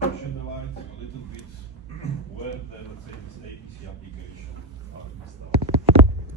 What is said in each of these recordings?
shed a light a little bit where the, let's say, this APC application are installed.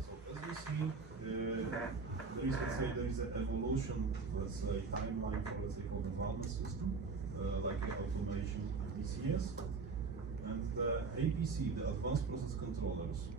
So as we see, there is an evolution, let's say, timeline for, let's say, for the wellness system, like the automation DCS, and the APC, the advanced process controllers,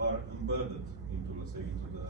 are embedded into, let's say, into the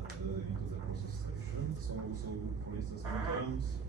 process station. So for instance, sometimes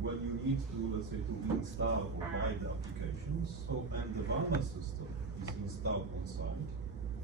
when you need to, let's say, to install or buy the applications, so and the wellness system is installed on site,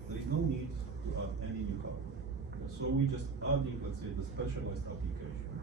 there is no need to add any new hardware. So we just adding, let's say, the specialized application,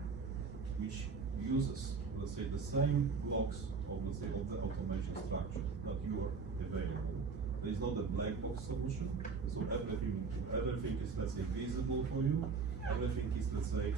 which uses, let's say, the same blocks of, let's say, of the automation structure that you are available. There is not a black box solution, so everything is, let's say, visible for you. Everything is, let's say,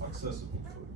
accessible for you.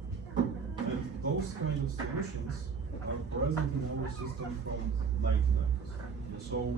And those kind of solutions are present in our system from 1990s. So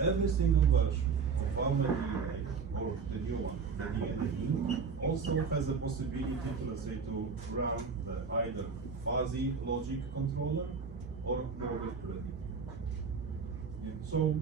every single version of our DNA, or the new one, the DNA, also has a possibility to, let's say, to run the either fuzzy logic controller or model predictor. So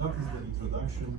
that is the introduction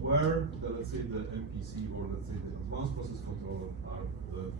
where the, let's say, the MPC or, let's say, the advanced process controller are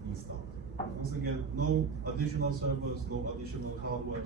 installed. Once again, no additional servers, no additional hardware,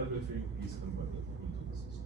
everything is embedded into the system.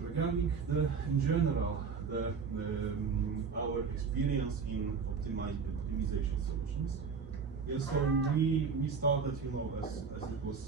Regarding in general, our experience in optimization solutions. Yeah, so we started, as it was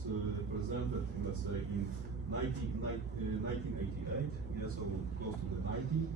presented, let's say, in 1988, yeah, so close to the 90,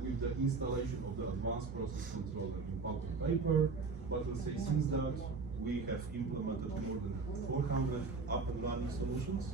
with the installation of the advanced process controller in pulp and paper. But let's say since that, we have implemented more than 400 up and running solutions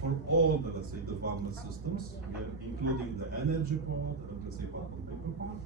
for all the, let's say, the wellness systems, yeah, including the energy part and, let's say, pulp and paper part.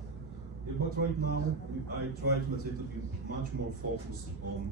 Yeah, but right now, I try to, let's say, to be much more focused on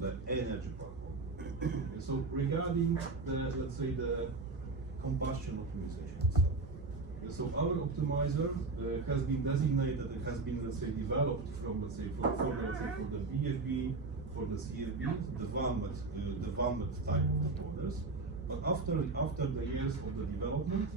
the energy part. So regarding the, let's say, the combustion optimization itself. Yeah, so our optimizer has been designated and has been, let's say, developed from, let's say, for the BFB, for the CFB, the VAMET type of orders. But after the years of the development,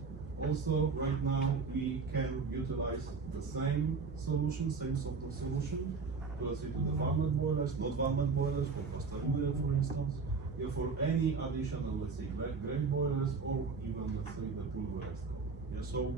also right now we can utilize the same solution, same software solution, to, let's say, to the VAMET boilers, not VAMET boilers, for Costa-Rica, for instance, yeah, for any additional, let's say, grade boilers, or even, let's say, the pulverized core. Yeah, so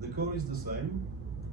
the core is the same.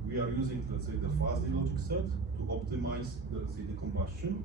We are using, let's say, the fuzzy logic set to optimize, let's say, the combustion.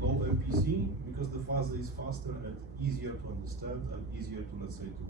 No MPC, because the fuzzy is faster and easier to understand and easier to, let's say, to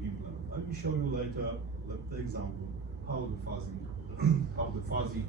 implement. I will show you later, the example, how the fuzzy,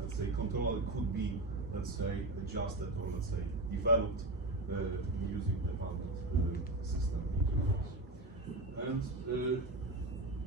let's say, controller could be, let's say, adjusted or, let's say, developed using the VAMET system interface. And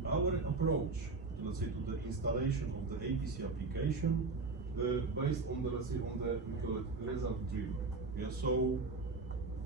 our approach, let's say, to the installation of the APC application, based on the, let's say, on the, we call it result driven. Yeah, so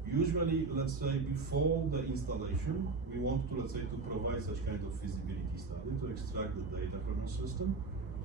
usually, let's say, before the installation, we want to, let's say, to provide such kind of feasibility study to extract the data from the system,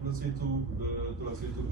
let's say, to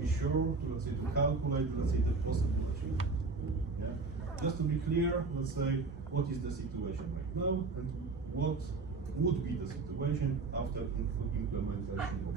be sure, to, let's say, to calculate, let's say, the possible achievement. Yeah, just to be clear, let's say, what is the situation right now and what would be the situation after implementation of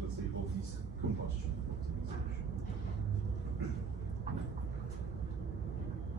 let's say, of this combustion optimization.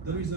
There is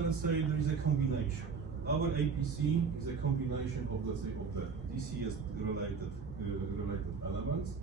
a combination. Our APC is a combination of, let's say, of the DCS related elements.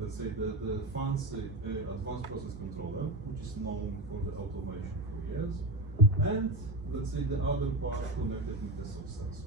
Let's say the fancy advanced process controller, which is known for the automation for years, and let's say the other part connected with the sensors.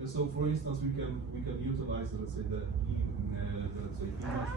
Yeah, so for instance, we can utilize, let's say, the image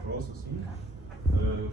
processing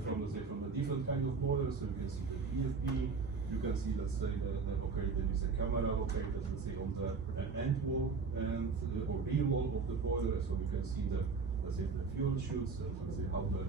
from the different kind of boilers. So you can see the BFB. You can see, let's say, okay, there is a camera located, let's say, on the end wall and or rear wall of the boiler, so you can see the, let's say, the fuel chutes, let's say, how the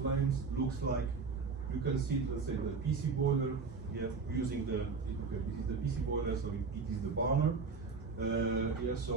flames looks like. You can see, let's say, the PC boiler. Yeah, using the, okay, this is the PC boiler, so it is the burner. Yeah, so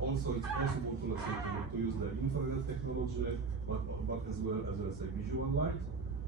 also it's possible to, let's say, to use the infrared technology, but as well as, let's say, visual light,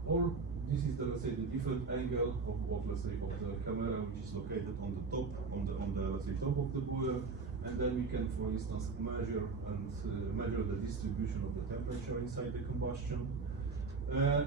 or this is the, let's say, the different angle of let's say of the camera, which is located on the top, on the let's say top of the boiler, and then we can, for instance, measure the distribution of the temperature inside the combustion,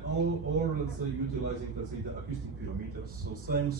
or let's say utilizing, let's say, the acoustic pyrometers. So same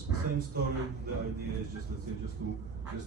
story. The idea is just, let's say, just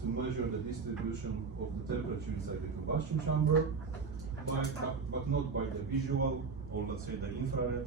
to measure the distribution of the temperature inside the combustion chamber, but not by the visual or let's say the infrared,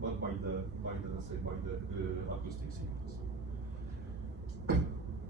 but by the acoustic signals.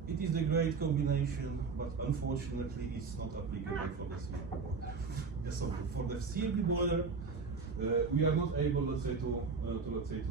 It is a great combination, but unfortunately it's not applicable for the CRB boiler. So for the CRB boiler, we are not able, let's say, to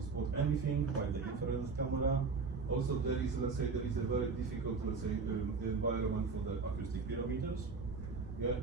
spot anything by the infrared camera. Also, there is a very difficult, let's say, environment for the acoustic pyrometers. Yeah,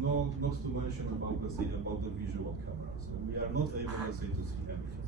not to mention about, let's say, about the visual cameras. We are not able, let's say, to see anything.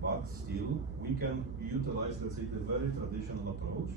But still, we can utilize, let's say, the very traditional approach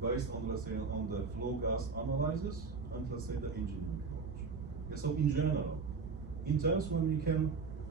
based on, let's say, on the flow gas analyzers and, let's say, the engineering approach. Yeah, so in general, in terms when we can,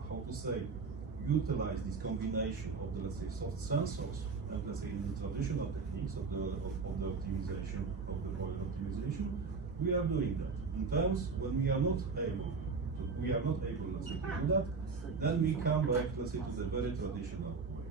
how to say, utilize this combination of the, let's say, soft sensors and, let's say, the traditional techniques of the optimization, of the boiler optimization, we are doing that. In terms when we are not able, let's say, to do that, then we come back, let's say, to the very traditional way.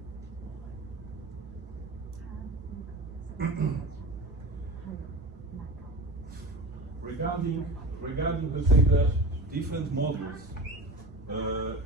Regarding, let's say, the different modules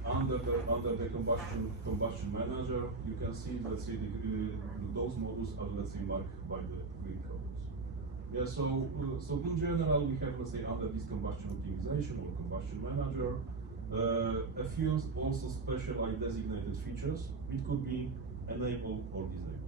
under the combustion manager, you can see, let's say, those modules are, let's say, marked by the green colors. Yeah, so in general, we have, let's say, under this combustion optimization or combustion manager, a few also specialized designated features. It could be enabled or disabled.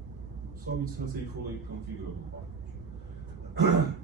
So it's, let's say, fully configurable package.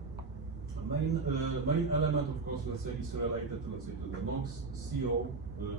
Main element, of course, let's say, is related to, let's say, to the NOx/CO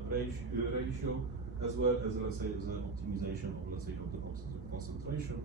ratio, as well as, let's say, the optimization of, let's say, of the oxygen concentration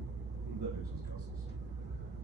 in the exhaust gases.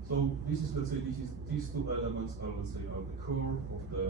So this is, let's say, these two elements are, let's say, are the core of the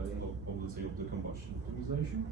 let's say, of the combustion optimization.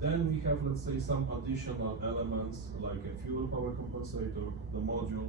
Then we have, let's say, some additional elements like a fuel power compensator, the module,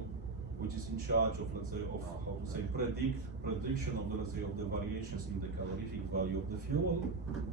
which is in charge of, let's say, of how to say, prediction of the, let's say, of the variations in the calorific value of the fuel,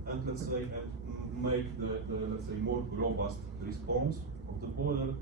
and let's say, and make the let's say, more robust response of the boiler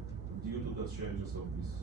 due to the changes of this,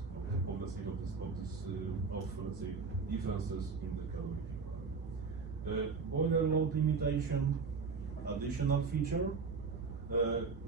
let's say, let's say, differences in the calorific value. Boiler load limitation, additional feature,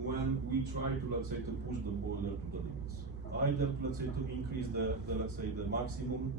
when we try to, let's say, to push the boiler to the limits. Either, let's say, to increase the let's say, the maximum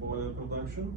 boiler production,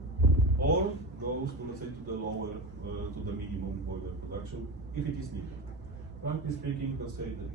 or goes to, let's say, to the lower, to the minimum boiler production if it is needed. Frankly speaking, let's say, the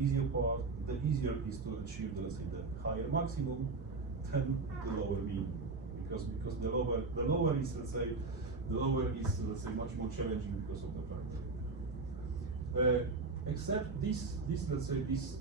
easier is to achieve, let's say, the higher maximum than the lower minimum, because the lower is, let's say, much more challenging because of the fact. Except this let's say, this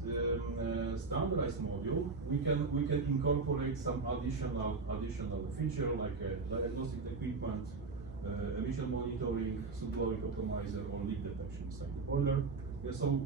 standardized module, we can incorporate some additional feature like a diagnostic equipment, emission monitoring, subblowing optimizer, or leak detection inside the boiler. Yeah, so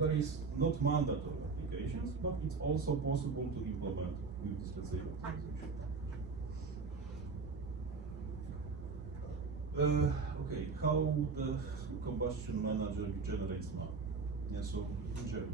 there is not mandatory applications, but it's also possible to implement with this, let's say, optimization. Okay, how the combustion manager generates money? Yeah, so in general,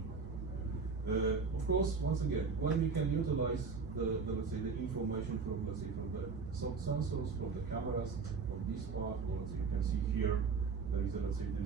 of course, once again, when we can utilize the let's say, the information from, let's say, from the soft sensors, from the cameras, from this part, or let's say, you can see here, there is a, let's say, there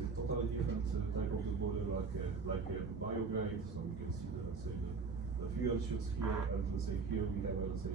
is a totally different type of the boiler, like a biograde. So we can see the, let's say, the fuel chutes here, and let's say here we have a, let's say,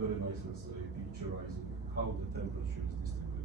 very nice, let's say, picturizing how the temperature is distributed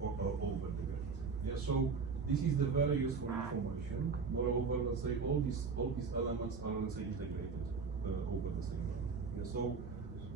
over the grate. Yeah, so this is the very useful information. Moreover, let's say, all these elements are, let's say, integrated over the same line. Yeah, so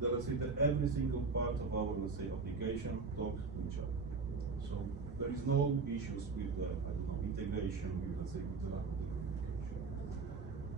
let's say that every single part of our, let's say, application talks to each other. So there is no issues with the, I don't know, integration with, let's say, with the lack of the communication.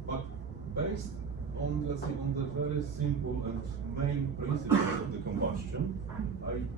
But based on, let's say, on the very simple and main principles of the combustion, I'd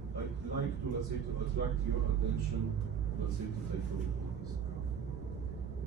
like to, let's say, to attract your attention, let's say, to take a look at this.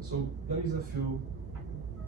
So there is a few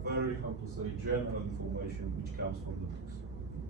very, how to say, general information which comes from the books.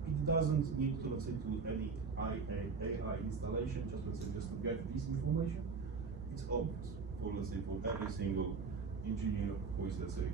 It doesn't need to, let's say, to any AI installation, just to get this information. It's obvious for, let's say, for every single engineer who is, let's say,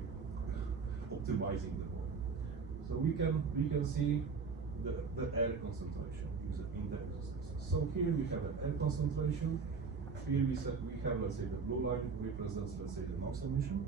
optimizing the boiler. So we can see the air concentration in the exercises. So here we have an air concentration. Here we have, let's say, the blue line represents, let's say, the NOx emission.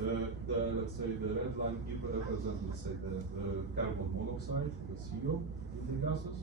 Let's say the red line represents, let's say, the carbon monoxide, the CO in the gases,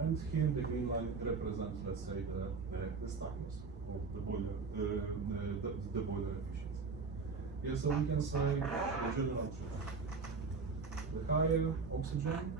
and here the green line represents, let's say, the status of the boiler, the boiler efficiency. Yeah, so we can say the general trend. The higher oxygen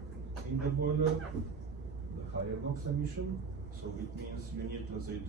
in the boiler, the higher NOx emission. So it means you need, let's say, to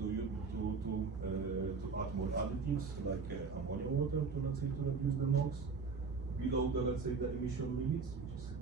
add more additives like ammonia water to, let's say, to reduce the NOx below the, let's say, the emission limits,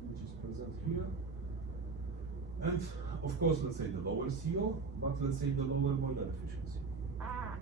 which is present here. And of course, let's say the lower CO, but let's say the lower boiler efficiency.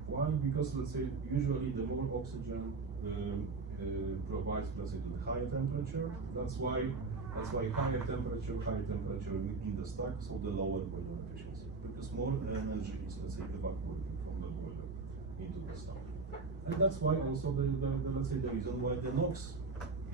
Why? Because, let's say, usually the more oxygen provides, let's say, to the higher temperature. That's why higher temperature in the stack, so the lower boiler efficiency. Because more energy is, let's say, evacuated from the boiler into the stack. And that's why also let's say, the reason why the NOx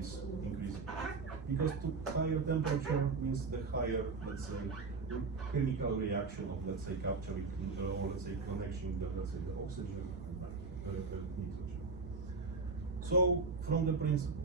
is increasing. Because to higher temperature means the higher, let's say, chemical reaction of, let's say, capturing or, let's say, connecting the, let's say, the oxygen and nitrogen. So from the principles,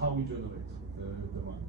how we generate the money.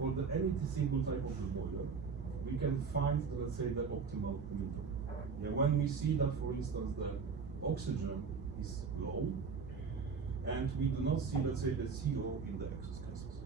For any single type of the boiler, we can find, let's say, the optimal window. Yeah, when we see that, for instance, the oxygen is low, and we do not see, let's say, the CO in the exhaust gases.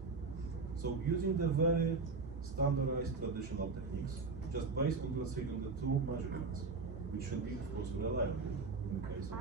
So using the very standardized traditional techniques, just based on, let's say, on the two measurements, which should be, of course, reliable in the case of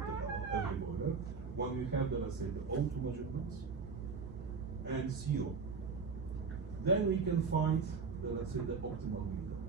every boiler, when we have the, let's say, the O2 measurements and CO, then we can find the, let's say, the optimal window.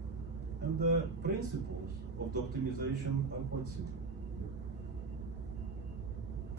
And the principles of the optimization are quite simple.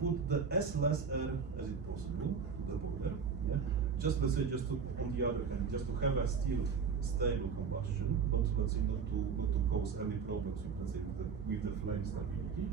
Put the as less air as it possible to the boiler. Yeah? Just, let's say, on the other hand, just to have a still stable combustion, not, let's say, not to cause any problems with, let's say, with the flame stability.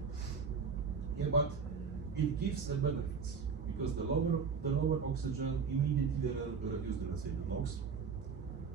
Yeah, but it gives the benefits, because the lower oxygen immediately reduces, let's say, the NOx.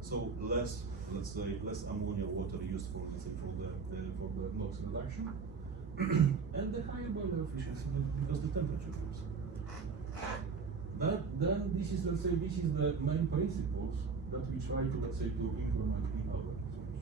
So less, let's say, less ammonia water used for, let's say, for the NOx reduction, and the higher boiler efficiency because the temperature drops. Then this is, let's say, this is the main principles that we try to, let's say, to implement in our solution.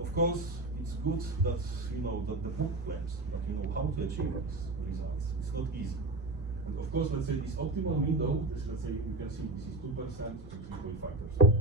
Of course, it's good that that the book claims that how to achieve these results. It's not easy. And of course, let's say this optimal window, let's say you can see this is 2% to 3.5%.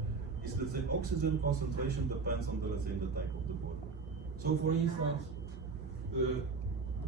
Is, let's say, oxygen concentration depends on the, let's say, the type of the boiler. So for instance,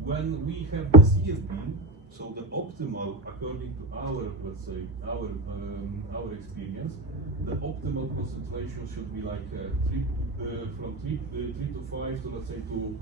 when we have the CFB, so the optimal, according to our, let's say, our experience, the optimal concentration should be like from 3 to 5 to, let's say, to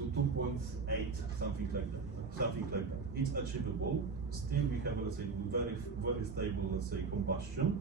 2.8, something like that. It's achievable. Still, we have, let's say, very, very stable, let's say, combustion.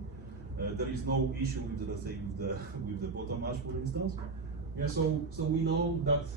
There is no issue with, let's say, with the bottom ash, for instance. Yeah, so we know that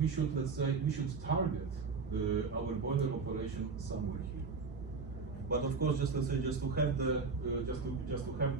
we should, let's say, target our boiler operation somewhere here. But of course, just, let's say, just to have the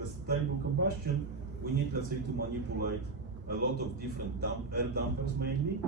stable combustion, we need, let's say, to manipulate a lot of different air dampers mainly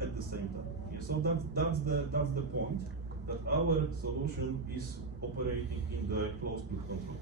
at the same time. Yeah, so that's the point, that our solution is operating in the closed loop control.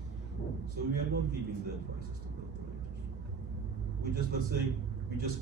So we are not giving the advices to the operators. We just, let's say, we just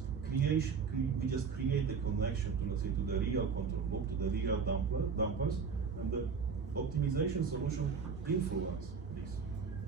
create the connection to, let's say, to the real control loop, to the real dampers, and the optimization solution influence this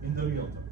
in the real time.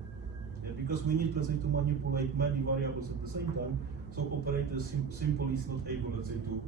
Yeah, because we need, let's say, to manipulate many variables at the same time, so operators simply is not able, let's say, to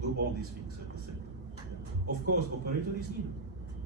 do all these things at the same time. Yeah. Of course, operator is needed.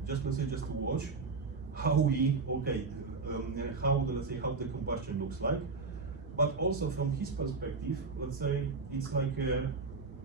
Just, let's say, just to watch how how the combustion looks like. But also from his perspective, let's say, it's like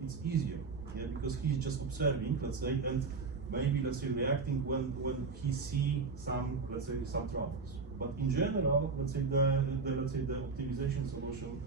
it's easier, yeah, because he's just observing, let's say, and maybe let's say reacting when he see some, let's say, some troubles. But in general, let's say the optimization solution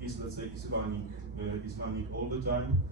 is, let's say, is running all the time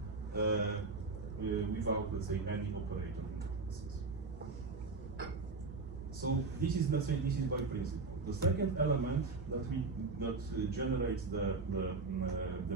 without, let's say, any operator interferences. So this is, let's say, this is by principle. The second element that generates the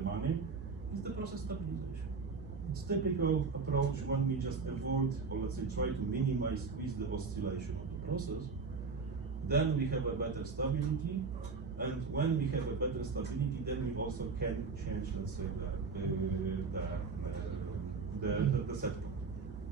money is the process stabilization. It's typical approach when we just avoid, or let's say try to minimize, squeeze the oscillation of the process. Then we have a better stability, and when we have a better stability, then we also can change, let's say, the set point.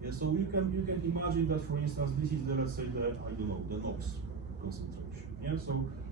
Yeah, so you can imagine that, for instance, this is the, let's say, the NOx concentration. Yeah,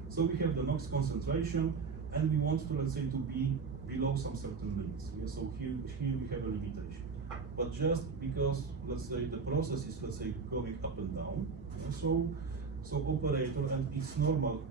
so we have the NOx concentration, and we want to, let's say, to be below some certain limits. Yeah, so here we have a limitation. But just because, let's say, the process is, let's say, going up and down, yeah, so operator, and its natural,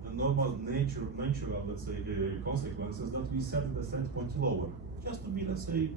let's say, consequences, that we set the set point lower, just to be, let's say,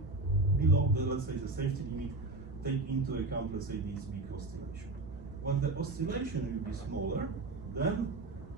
below the, let's say, the safety limit, take into account, let's say, this big oscillation. When the oscillation will be smaller, then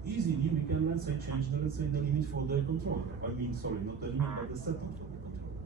easily we can, let's say, change the, let's say, the limit for the controller. I mean, sorry, not the limit, but the setting for the controller.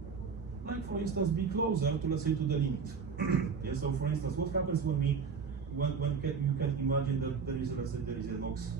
Like, for instance, be closer to, let's say, to the limit. Yeah, so for instance, what happens when you can imagine that there is, let's say, there is the NOx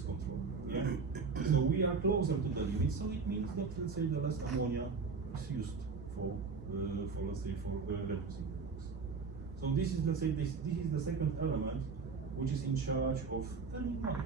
control. Yeah. So we are closer to the limit, so it means that, let's say, the less ammonia is used for reducing the NOx. So this is, let's say, this is the second element which is in charge of earning money.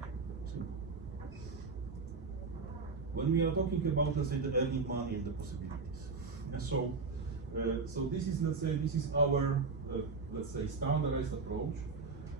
When we are talking about, let's say, the earning money and the possibilities, and so this is, let's say, this is our let's say, standardized approach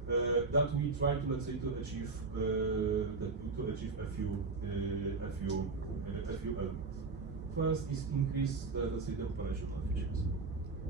that we try to, let's say, to achieve a few elements. First is increase the, let's say, the operational efficiency.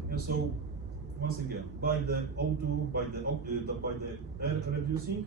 And so once again, by the O2, by the air reducing,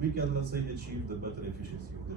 we can, let's say, achieve the better efficiency of the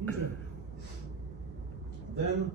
engine. Then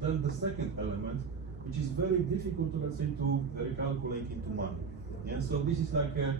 the second element, which is very difficult to, let's say, to recalculate into money. Yeah, so this is like a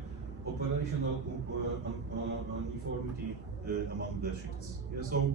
operational uniformity among the shifts. Yeah, so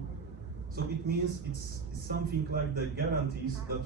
it means it's something like the guarantees that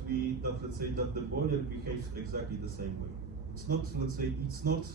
let's say that the boiler behaves exactly the same way. It's not, let's say, it's not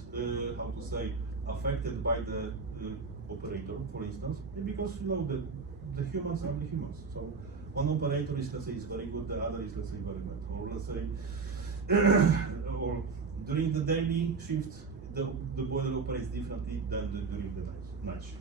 how to say, affected by the operator, for instance, because the humans are the humans. So one operator is, let's say, is very good, the other is, let's say, very bad. Or let's say, or during the daily shift, the boiler operates differently than during the night shift.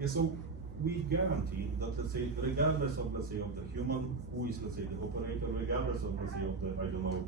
Yeah, so we guarantee that, let's say, regardless of, let's say, of the human who is, let's say, the operator, regardless of, let's say, of the, I don't know,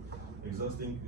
existing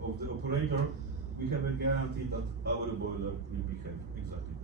of the operator, we have a guarantee that our boiler will behave exactly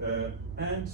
the same. And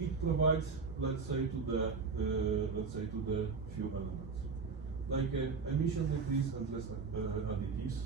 it provides, let's say, to the few elements, like emission decrease and less additives,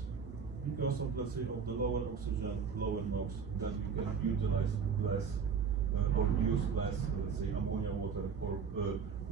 because of, let's say, of the lower oxygen, lower NOx, then we can utilize less or use less, let's say, ammonia water or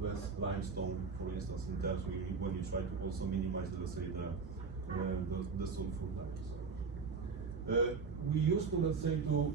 less limestone, for instance, in terms when you try to also minimize, let's say, the sulfur levels. We used to, let's say, to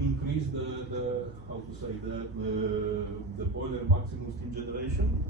increase the how to say the boiler maximum steam generation.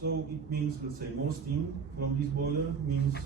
So it means, let's say, more steam from this boiler means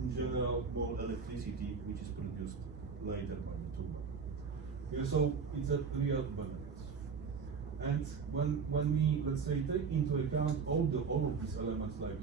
in general more electricity, which is produced later by the turbine. Yeah, so it's a real benefit. And when we, let's say, take into account all of these elements, like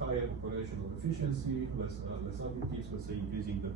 higher operational efficiency, less additives, let's say, increasing the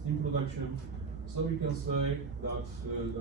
steam production, so we can say that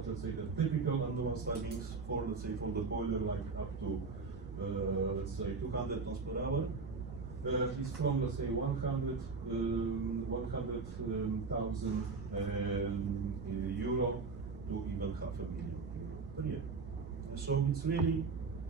let's say the typical annual savings for, let's say, for the boiler, like up to let's say 200 tons per hour, is from, let's say, 100,000 euro to even €500,000 per year. So it's really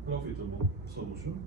profitable solution.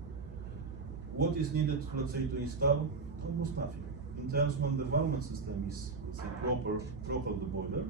What is needed, let's say, to install? Almost nothing. In terms when the Valmet system is, let's say, proper the boiler,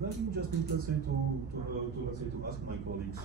then you just need, let's say, to ask my colleagues,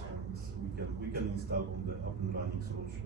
and we can install on the up and running solution.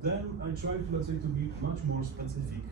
Then I try to, let's say, to be much more specific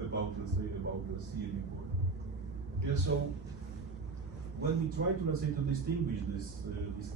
about, let's say, about the CAD board. Yeah, so when we try to, let's say, to distinguish this,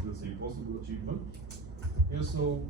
let's say, possible achievement, yeah, so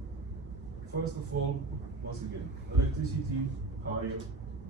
first of all, once again, electricity higher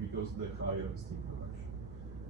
because the higher steam production,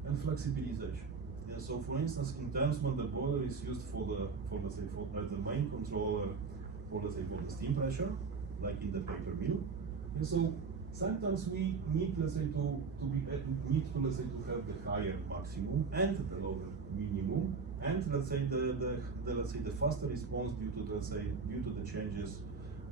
and flexibilization. Yeah, so for instance, in terms when the boiler is used for let's say as the main controller for, let's say, for the steam pressure, like in the paper mill. And so sometimes we need, let's say, to let's say, to have the higher maximum and the lower minimum, and let's say let's say the faster response due to, let's say, due to the changes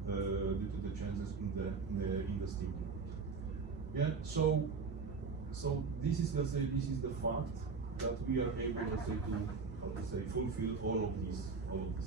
in the steam. Yeah. So this is, let's say, this is the fact that we are able, let's say, to, how to say, fulfill all of these elements.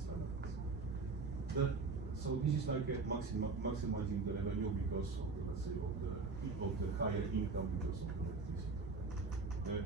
So this is like a maximizing the revenue because of the, let's say, of the higher income because of electricity.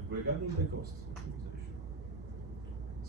Regarding the cost optimization.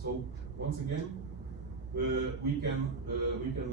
So once again, we can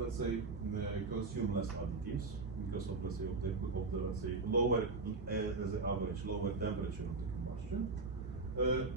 let's say consume less additives because of, let's say, of the let's say lower as an average lower temperature of the combustion.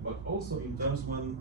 But also in terms when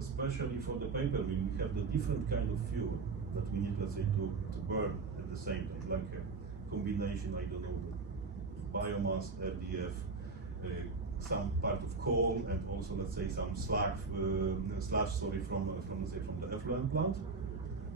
especially for the paper mill we have the different kind of fuel that we need, let's say, to burn at the same time, like a combination, I don't know, biomass, RDF, some part of coal, and also, let's say, some sludge from let's say, from the effluent plant.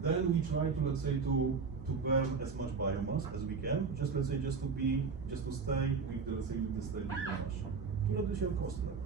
Then we try to, let's say, to burn as much biomass as we can, just, let's say, just to stay with the, let's say, with the steady combustion, to reduce your cost level.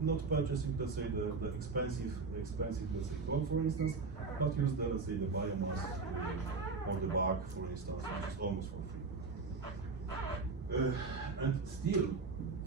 Not purchasing, let's say, the expensive, let's say, coal, for instance, but use the, let's say, the biomass or the bark, for instance, which is almost for free. And still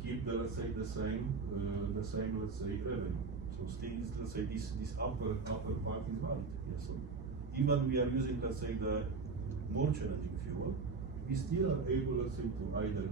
keep the, let's say, the same, let's say, revenue. So still, let's say, this upper part is valid. Yeah, so even we are using, let's say, the more challenging fuel, we still are able, let's say, to either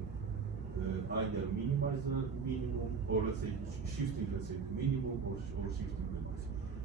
minimize the minimum, or, let's say, shifting, let's say, to minimum, or shifting the maximum.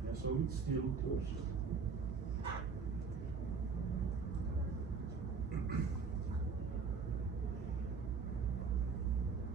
Yeah, so it still works.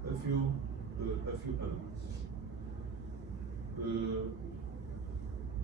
A few elements.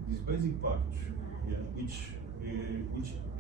This basic package, yeah, which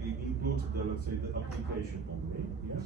includes the, let's say, the application only, yeah,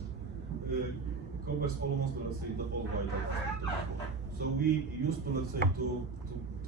covers almost, let's say, the whole vital aspect. So we used to, let's say, to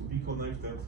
be connected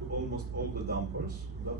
to almost all the dampers that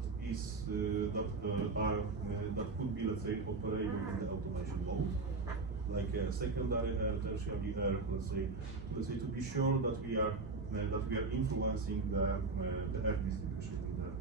could be, let's say, operated in the automation mode, like secondary air, tertiary air, let's say, to be sure that we are influencing the air distribution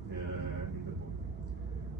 in the body.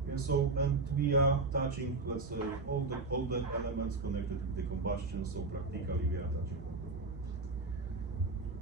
And so, and we are touching, let's say, all the elements connected with the combustion. So practically, we are touching all.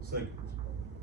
Second,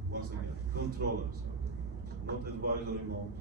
once again, controllers, not advisory mode,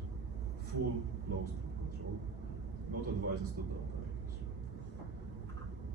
full closed control, not advisors to the operators.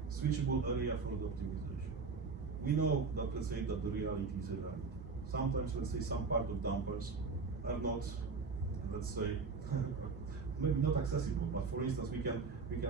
Switchable area for the optimization. We know that, let's say, that the reality is a reality. Sometimes, let's say, some part of dampers are not, let's say, maybe not accessible, but for instance, we can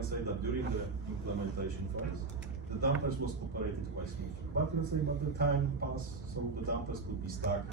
say that during the implementation phase, the dampers was operated quite smoothly. But let's say, by the time passed, so the dampers could be stuck.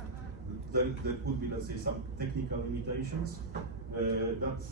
There could be, let's say, some technical limitations that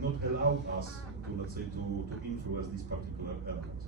not allowed us to, let's say, to influence this particular element.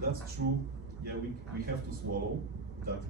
That's true. Yeah, we have to swallow that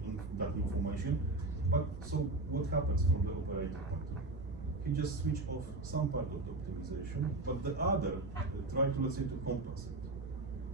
information. But so what happens from the operator point of view? He just switch off some part of the optimization, but the other try to, let's say, to compensate.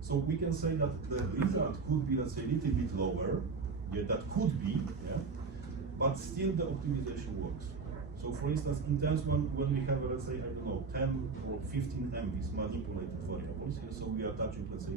So we can say that the result could be, let's say, a little bit lower. Yeah, that could be, yeah, but still the optimization works. So for instance, in terms when we have, let's say, I don't know, 10 or 15 MVs manipulated variables, yeah, so we are touching, let's say,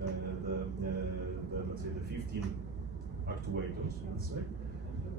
let's say the 15 actuators, let's say.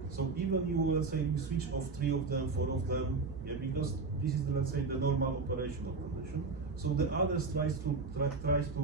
So even you, let's say, you switch off 3 of them, 4 of them, yeah, because this is, let's say, the normal operational condition. So the others tries to optimize the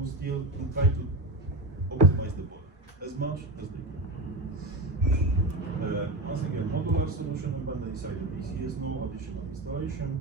body as much as they can. Once again, modular solution embedded inside the PC is no additional installation.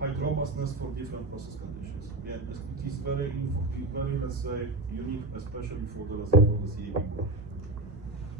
High provide robustness for different process conditions. Yeah, it is very, let's say, unique, especially for the, let's say, for the CAP board.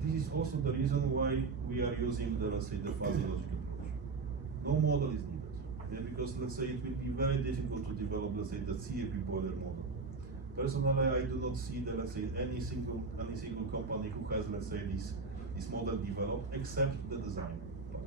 This is also the reason why we are using the, let's say, the fuzzy logic approach. No model is needed. Yeah, because let's say it will be very difficult to develop, let's say, the CAP boiler model. Personally, I do not see the, let's say, any single company who has, let's say, this model developed except the design part.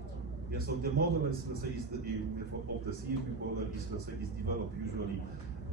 Yeah, so the model is, let's say, of the CAP boiler is, let's say, is developed usually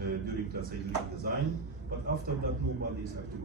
during, let's say, lead design, but after that nobody is active.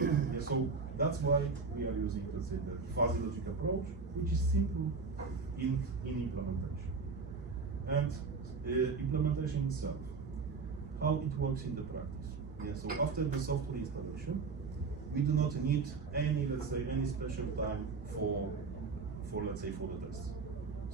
Yeah, so that's why we are using, let's say, the fuzzy logic approach, which is simple in implementation. And implementation itself, how it works in the practice. Yeah, so after the software installation, we do not need any, let's say, any special time for let's say, for the tests.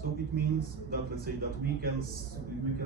So it means that, let's say, that we can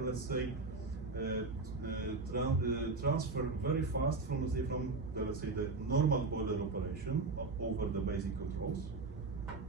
let's say, transfer very fast from, let's say, the normal boiler operation over the basic controls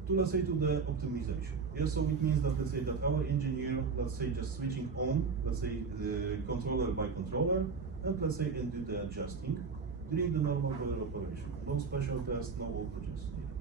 to, let's say, to the optimization. Yeah, so it means that, let's say, that our engineer, let's say, just switching on, let's say, the controller by controller, and let's say, and do the adjusting during the normal boiler operation. No special tests, no voltages needed.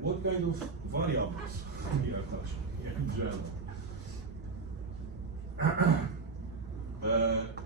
What kind of variables we are touching in general?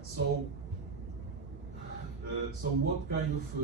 So what kind of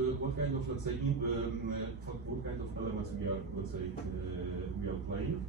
let's say what kind of elements we are, let's say, we are playing?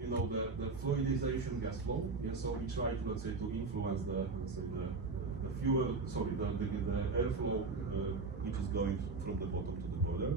You know, the fluidization gas flow. Yeah, so we try to, let's say, to influence the, let's say, the fuel, sorry, the airflow which is going from the bottom to the boiler,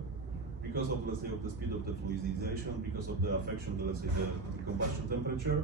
because of, let's say, of the speed of the fluidization, because of the affection, let's say, the combustion temperature.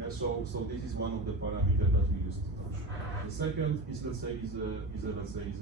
Yeah, so this is one of the parameters that we use to touch. The second is, let's say, is a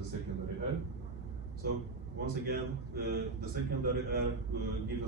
secondary air. So once again, the secondary air give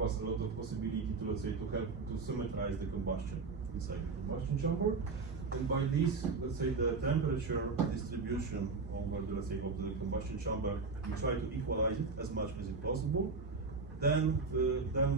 us a lot of possibility to, let's say, to help to symmetrize the combustion inside the combustion chamber. And by this, let's say, the temperature distribution over the, let's say, of the combustion chamber, we try to equalize it as much as possible. Then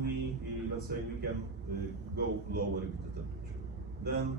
we let's say, we can go lower with the temperature. Then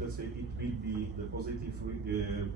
let's say, it will be the positive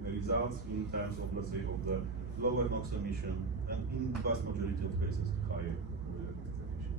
results in terms of, let's say, of the lower NOx emission, and in vast majority of cases higher efficiency.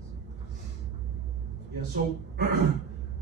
Yeah. So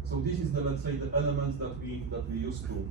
so this is the, let's say, the elements that we used to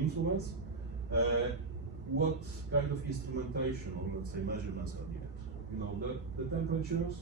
influence. What kind of instrumentation, or let's say, measurements are needed? You know, the temperatures,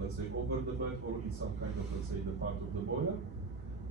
let's say, over the bed or in some kind of, let's say, the part of the boiler,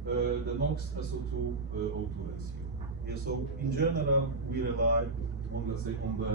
the NOx, SO2, O2, and CO. Yeah, so in general, we rely on, let's say, on the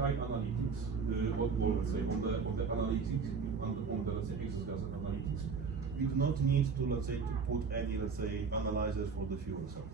high analytics, or let's say, on the analytics, on the, let's say, exhaust gas analytics. We do not need to, let's say, to put any, let's say, analyzers for the fuel cell,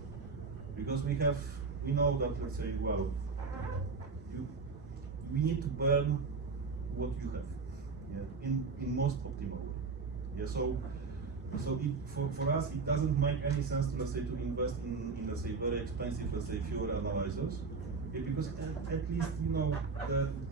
because we know that, let's say, well, we need to burn what you have, yeah, in most optimal way. Yeah, so for us, it doesn't make any sense to, let's say, to invest in let's say, very expensive, let's say, fuel analyzers, yeah, because at least, you know,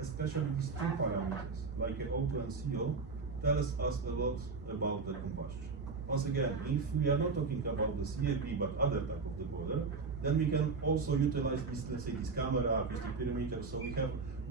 especially these two parameters, like O2 and CO, tell us a lot about the combustion. Once again, if we are not talking about the CFB but other type of the boiler, then we can also utilize this, let's say, this camera, acoustic perimeter, so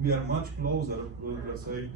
we are much closer, let's say,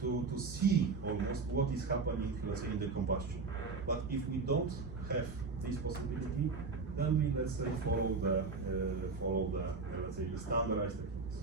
to see almost what is happening, let's say, in the combustion. But if we don't have this possibility, then we, let's say, follow the let's say, the standardized techniques.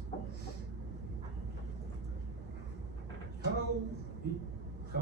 How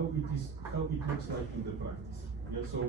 it looks like in the practice. Yeah, so,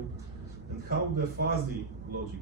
and how the fuzzy logic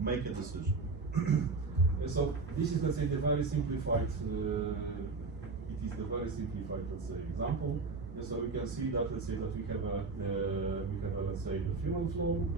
make a decision. So this is, let's say, the very simplified. It is the very simplified, let's say, example. Yeah, so we can see that, let's say, that we have a let's say, the fuel flow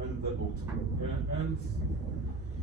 and the O2. Yeah, and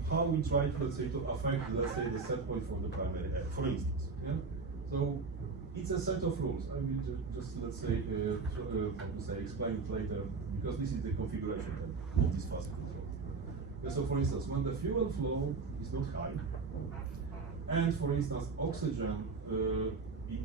how we try to, let's say, to affect, let's say, the set point for the primary air, for instance. Yeah. So it's a set of rules. I will just let's say, explain it later, because this is the configuration of this fuzzy control. Yeah, so for instance, when the fuel flow is not high, and for instance, oxygen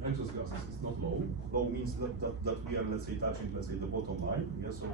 exhaust gases is not low. Low means that we are, let's say, touching, let's say, the bottom line. Yeah, so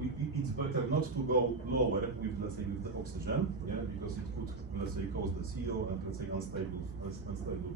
it's better not to go lower with, let's say, with the oxygen. Yeah, because it could, let's say, cause the CO and, let's say, unstable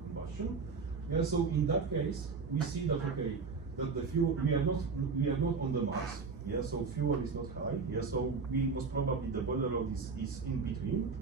combustion. Yeah, so in that case, we see that okay, that the fuel we are not on the Mars. Yeah, so fuel is not high. Yeah, so we most probably the boiler load is in between.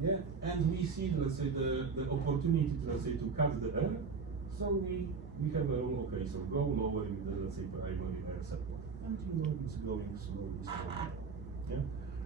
Yeah, and we see, let's say, the opportunity to, let's say, to cut the air. So we have a rule, okay, so go lower with the, let's say, primary air support. And you know it's going slowly. Yeah.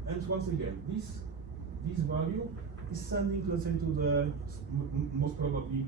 And once again, this value is sending, let's say, to the most probably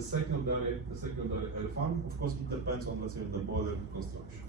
secondary air fan. Of course, it depends on, let's say, the boiler construction.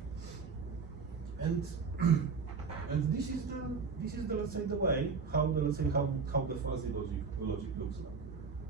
And this is the let's say the way how the the fuzzy logic looks like.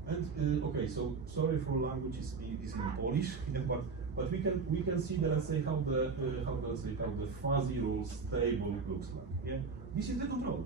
And okay, so sorry for language is in Polish, yeah, but we can see that, let's say, how the fuzzy rules table looks like. Yeah, this is the controller.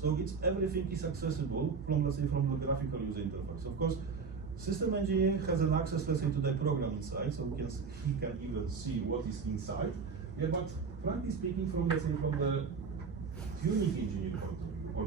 So it's everything is accessible from, let's say, from the graphical user interface. Of course, system engineer has an access, let's say, to the program inside, so he can even see what is inside. Yeah, but frankly speaking, from, let's say, from the tuning engineer point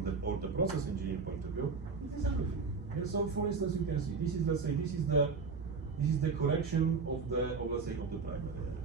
of view or the process engineer point of view, it is everything. Yeah, so for instance, you can see this is, let's say, this is the correction of the primary area.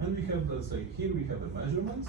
And we have, let's say, here we have the measurements.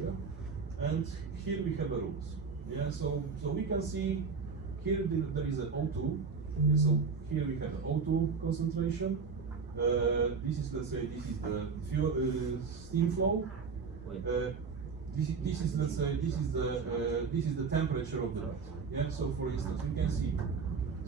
Yeah, and here we have the rules. Yeah, so we can see here there is an O2. Yeah, so here we have the O2 concentration. This is, let's say, this is the fuel steam flow. This is, let's say, this is the temperature of the duct. Yeah. So for instance, we can see.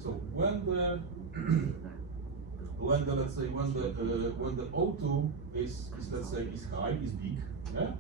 So when the let's say when the O2 is let's say is high, is big. Yeah.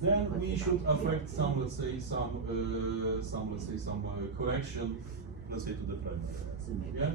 Then we should affect some, let's say, some correction, let's say, to the primary. Yeah.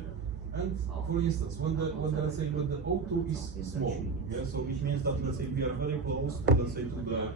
And for instance, when the O2 is small, yeah, so it means that, let's say, we are very close to, let's say, to the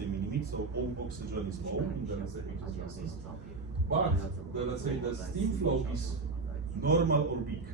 minimum, so all oxygen is low in the, let's say, gases. But let's say the steam flow is normal or big,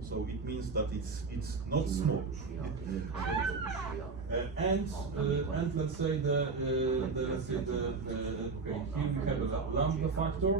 so it means that it's not small. And let's say okay, here we have a lambda factor.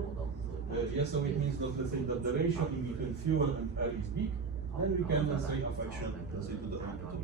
Yes, so it means that, let's say, that the ratio in between fuel and air is big, and we can, let's say, affection, let's say, to the output.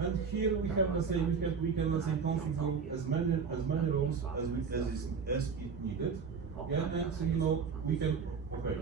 And here we have, let's say, we can let's say, configure as many rows as it needed. Yeah, and so, you know, we can, okay,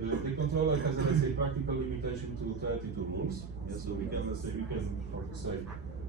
the controller has, let's say, practical limitation to 32 rules. Yeah, so we can, let's say,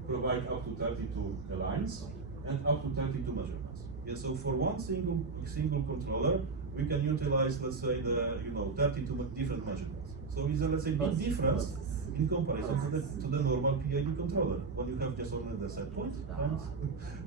provide up to 32 lines and up to 32 measurements. Yeah, so for one single controller, we can utilize, let's say, 32 different measurements. So it's a, let's say, big difference in comparison to the normal PID controller when you have just only the set point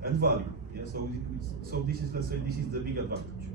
and value. Yeah, so this is, let's say, this is the big advantage.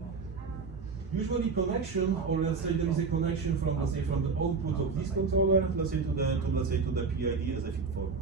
Usually connection, or let's say there is a connection from, let's say, from the output of this controller, let's say, to the PID as a fit forward.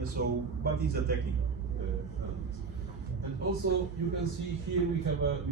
Yeah, so, but it's a technical element. And also, you can see here we have a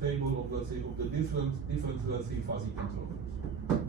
table of, let's say, of the different let's say, fuzzy controllers.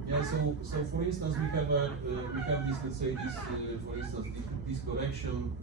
Yeah. So for instance, we have this, let's say, this for instance this correction.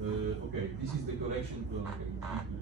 Okay, this is the correction. Okay,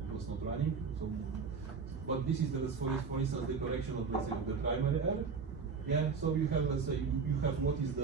it was not running. So, but this is the for instance the correction of, let's say, of the primary air. Yeah. So you have, let's say, you have what is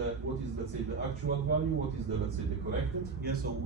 let's say the actual value, what is the, let's say, the corrected. Yeah. So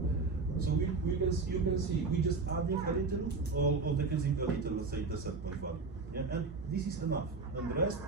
you can see we just adding a little or decreasing a little, let's say, the set point value. Yeah, and this is enough. And the rest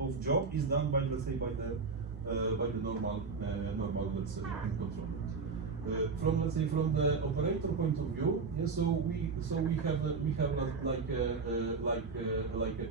of job is done by, let's say, by the normal let's say, control. From the operator point of view, yeah, so we have like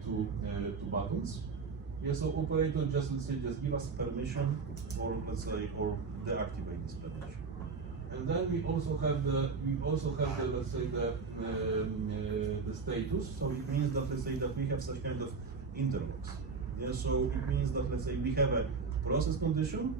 two buttons. Yeah, so operator just, let's say, just give us permission, or let's say, or deactivate this permission. And then we also have the let's say the status. So it means that, let's say, that we have such kind of interlocks. Yeah, so it means that, let's say, we have a process condition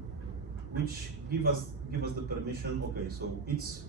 which give us the permission. Okay, so it's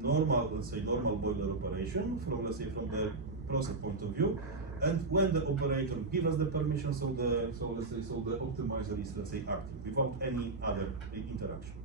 normal, let's say, normal boiler operation from, let's say, from the process point of view, And when the operator gives us the permission, so the optimizer is, let's say, active without any other interaction.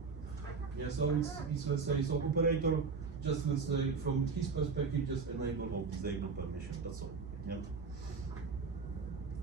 Yeah, so it's let's say, so operator just, let's say, from his perspective, just enable or disable permission. That's all. Yeah.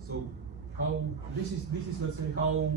So how this is let's say how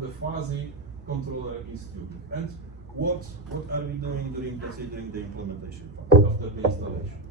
the fuzzy controller is doing, and what are we doing during, let's say, during the implementation phase after the installation?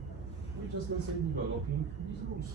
We just, let's say, developing these rules.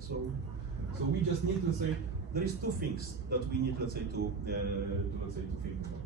So we just need to say there is two things that we need, let's say, to think about.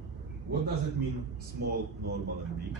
What does it mean, small, normal, and big?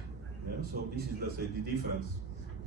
Yeah, so this is, let's say, the difference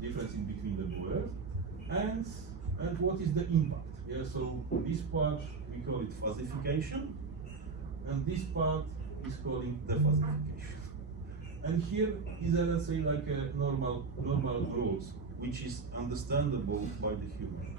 in between the words, and what is the impact? Yeah, so this part we call it fuzzification, and this part is calling defuzzification. And here is a, let's say, like a normal rules, which is understandable by the human.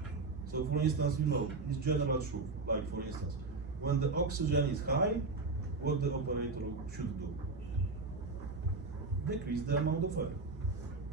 So for instance, you know, it's general truth. Like for instance, when the oxygen is high, what the operator should do? Decrease the amount of air.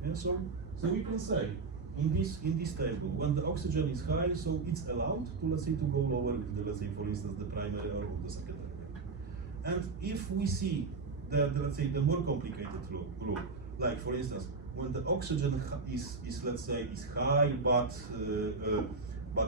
Yeah, so we can say in this table, when the oxygen is high, so it's allowed to, let's say, to go lower with the, let's say, for instance, the primary air or the secondary air. And if we see let's say, the more complicated rule, like for instance, when the oxygen is let's say, is high, but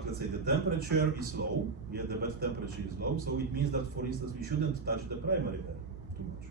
let's say the temperature is low, yeah, the bed temperature is low, so it means that, for instance, we shouldn't touch the primary air too much.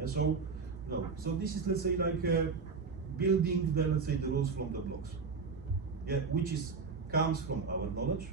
Yeah, so no, so this is, let's say, like building the, let's say, the rules from the blocks. Yeah, which comes from our knowledge,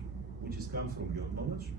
comes from your knowledge,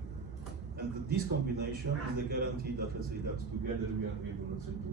and this combination is the guarantee that, let's say, that together we are able, let's say, to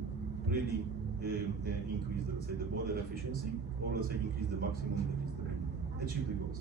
really increase, let's say, the border efficiency, or let's say, increase the maximum, achieve the goals.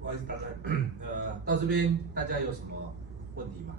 不好意思，大家，到这边大家有什么问题吗？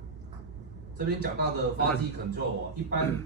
这边讲到的发机 control， 一般，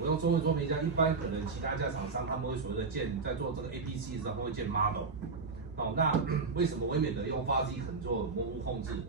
我用中文说明一下，一般可能其他家厂商他们会所谓的在做这个 APC 的时候，他们会建 model。哦，那为什么微美的用发机 control 模糊控制？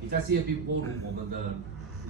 你在 CFP 波炉，我们的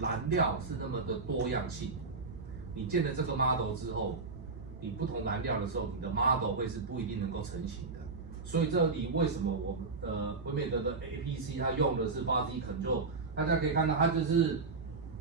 燃料是那么的多样性。你建了这个 model 之后，你不同燃料的时候，你的 model 会是不一定能够成型的。所以这里为什么我们微美德的 APC 它用的是发机 control？ 大家可以看到，它就是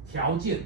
条件，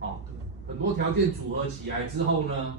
好，很多条件组合起来之后呢，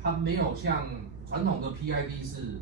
它没有像传统的 PID 是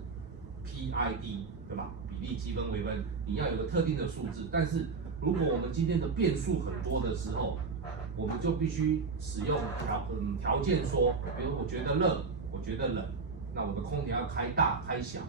PID， 对吧？比例积分微分，你要有个特定的数字。但是如果我们今天的变数很多的时候，我们就必须使用条件说，比如我觉得热，我觉得冷，那我的空调要开大开小，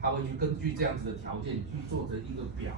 它会去根据这样子的条件去做成一个表，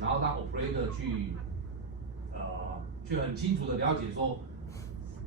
然后让 operator 去很清楚的了解说，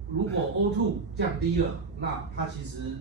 如果 O2 降低了，那它其实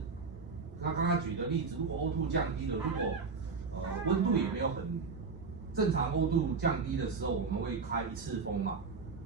他刚刚举的例子，如果 O2 降低了，如果温度也没有很正常 O2 降低的时候，我们会开一次风嘛。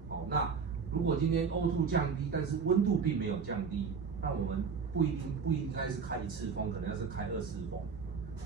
哦，那如果今天 O2 降低，但是温度并没有降低，那我们不应该是开一次风，可能要是开2次风。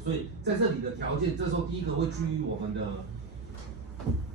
所以在这里的条件，这时候第一个会基于我们的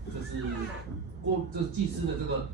就是技师的这个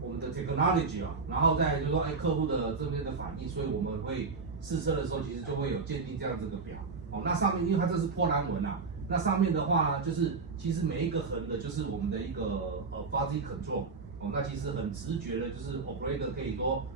我们的 technology 啊，然后再就是说客户的这边的反应，所以我们会试车的时候其实就会有鉴定这样子的表。哦，那上面因为它这是波兰文啊，那上面的话呢，就是其实每一个横的就是我们的一个fuzzy control。哦，那其实很直觉的，就是 operator 可以说，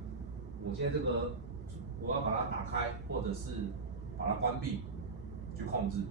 我现在这个我要把它打开，或者是把它关闭，去控制。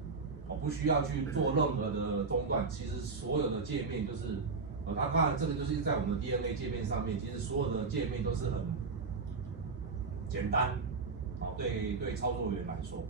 哦，不需要去做任何的中断。其实所有的界面就是，它当然这个就是在我们的 DNA 界面上面，其实所有的界面都是很简单。哦，对操作员来说，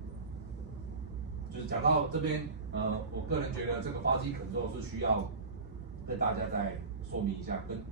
就是讲到这边，我个人觉得这个fuzzy control是需要跟大家再说明一下，跟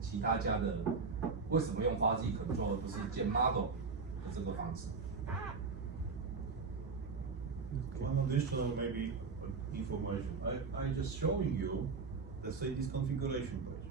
其他家的为什么用fuzzy control而不是建 model 的这个方式。One additional maybe information. I just showing you, let's say, this configuration page,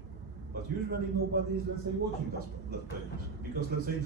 but usually nobody is, let's say, watching that page because, let's say,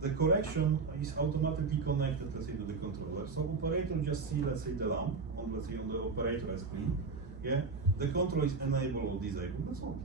the correction is automatically connected, let's say, to the controller. So operator just see, let's say, the lamp on, let's say, on the operator screen. Yeah, the control is enabled or disabled. That's all.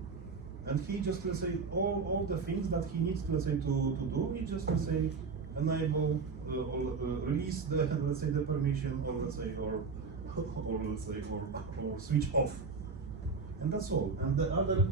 And he just, let's say, all the things that he needs, let's say, to do, he just, let's say, enable or release the let's say the permission, or let's say or switch off, and that's all. And the other,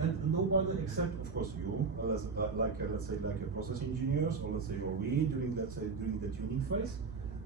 and nobody except of course you, let's say like a process engineers, or let's say or we during the tuning phase,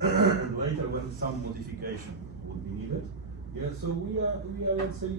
and later when some modification would be needed. Yeah, so we are let's say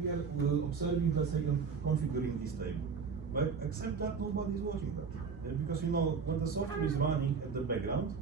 we are observing, let's say, and configuring this table. But except that nobody is watching that. Because you know when the software is running at the background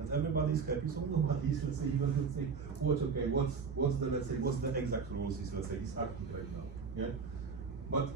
and everybody is happy, so nobody is let's say even let's say what's the exact rules is acting right now. Yeah. But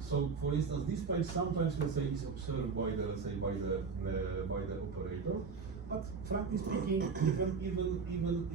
so for instance this page sometimes let's say is observed by the operator. But frankly speaking,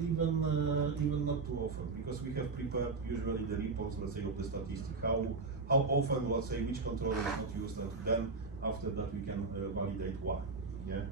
even not too often, because we have prepared usually the reports, let's say, of the statistic, how often, let's say, which controller is not used, and then after that we can validate why. Yeah,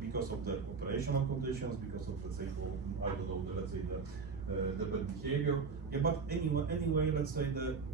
because of the operational conditions, because of let's say, I don't know, the bad behavior. Yeah, but anyway, let's say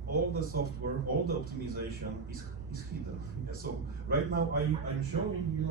all the software, all the optimization is hidden. Yeah, so right now I'm showing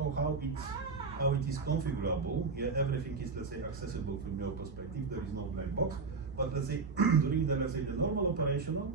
how it is configurable. Yeah, everything is let's say accessible from your perspective. There is no black box. But let's say during the normal operational,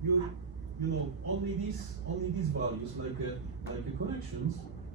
you know only these values like corrections.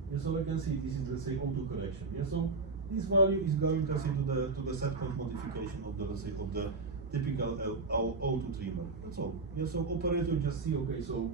Yeah, so I can see this is let's say auto correction. Yeah, so this value is going to say to the set point modification of the typical auto trimmer. That's all. Yeah, so operator just see, okay, so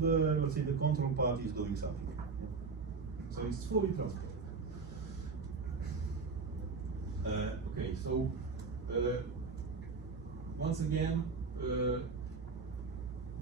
the let's say the control part is doing something. Yeah. So it's fully transparent. Okay, so once again,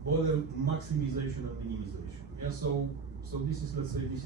boiler maximization and minimization. Yeah, so this is let's say this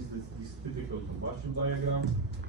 typical combustion diagram.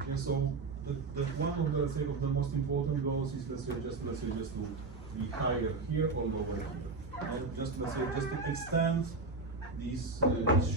Yeah, so the one of the let's say of the most important goals is let's say just to be higher here or lower here. And just to extend this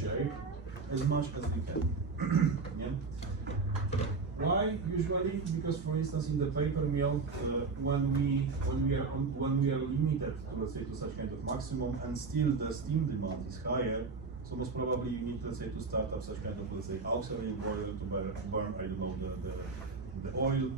shape as much as we can. Yeah. Why usually? Because for instance in the paper mill, when we are limited to let's say to such kind of maximum, and still the steam demand is higher, so most probably you need let's say to start up such kind of let's say auxiliary boiler to burn I don't know the oil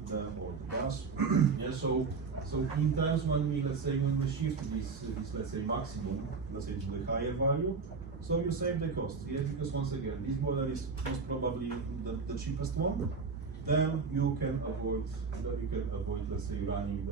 or the gas. Yeah, so in times when we shift this let's say maximum let's say to the higher value, so you save the cost. Yeah, because once again this boiler is most probably the cheapest one. Then you can avoid let's say running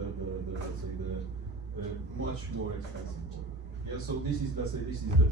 the much more expensive boiler. Yeah, so this is let's say this is the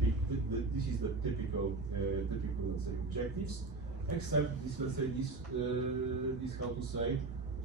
typical let's say objectives, except this let's say this how to say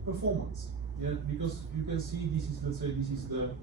performance. Yeah, because you can see this is let's say this is the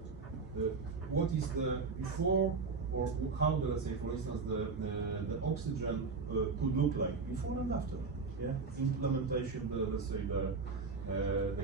what is the before, or how the let's say for instance the oxygen could look like before and after. Yeah, implementation let's say the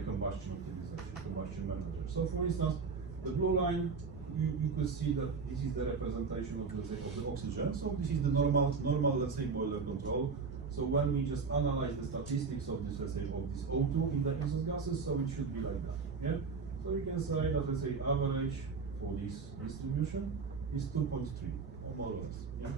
combustion optimization, combustion manager. So for instance, the blue line, you could see that this is the representation of let's say of the oxygen. So this is the normal let's say boiler control. So when we just analyze the statistics of this let's say of this O2 in the exhaust gases, so it should be like that. Yeah. So we can say that let's say average for this distribution is 2.3 or more or less. Yeah.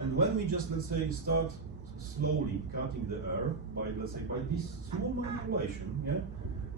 And when we just let's say start slowly cutting the air by let's say by this small manipulation, yeah,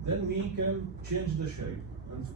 then we can change the shape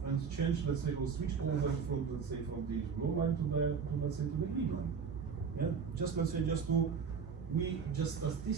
and change let's say or switch over from let's say from the blue line to the green line. Yeah, just let's say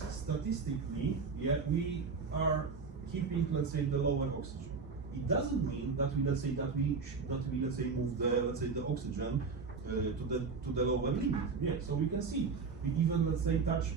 statistically, yeah, we are keeping let's say the lower oxygen. It doesn't mean that we let's say move the oxygen to the lower limit. Yeah, so we can see we even let's say touch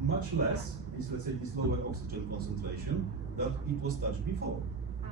much less this lower oxygen concentration that it was touched before.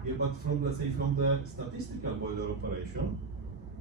Yeah, but from let's say from the statistical boiler operation,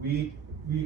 we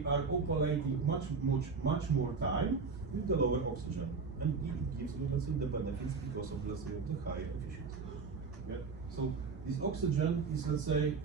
are operating much more time with the lower oxygen, and it gives let's say the benefits because of let's say of the higher efficiency. Yeah. So this oxygen is let's say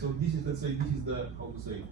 so this is let's say this is the how to say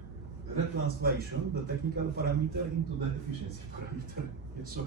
retranslation, the technical parameter into the efficiency parameter. So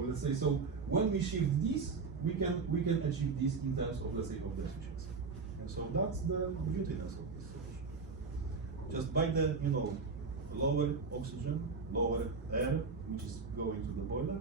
let's say so when we shift this, we can achieve this in terms of let's say of the efficiency. And so that's the beautiness of this solution. Just by the lower oxygen, lower air which is going to the boiler,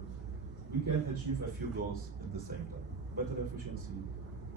we can achieve a few goals at the same time. Better efficiency,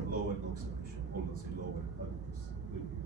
lower NOx emission, or let's say lower additives will be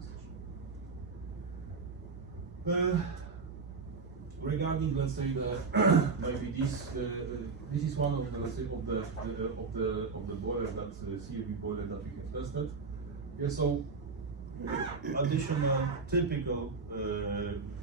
essential. Regarding, let's say, the maybe this is one of the, let's say, of the boiler that CFB boiler that we have tested. Yeah, so additional typical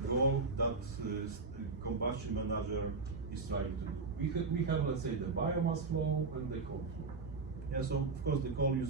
goal that combustion manager is trying to do. We have, let's say, the biomass flow and the coal flow. Yeah, so of course the coal is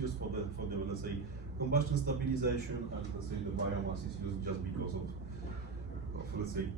used for the let's say combustion stabilization, and let's say the biomass is used just because of let's say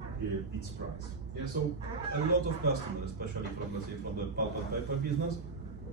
its price. Yeah, so a lot of customers, especially from, let's say, from the pulp and paper business,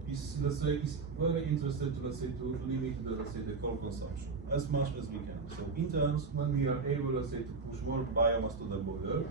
is, let's say, is very interested to, let's say, to limit the, let's say, the coal consumption as much as we can. So in terms, when we are able, let's say, to push more biomass to the boiler,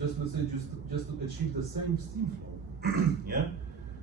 just, let's say, just to achieve the same steam flow. Yeah.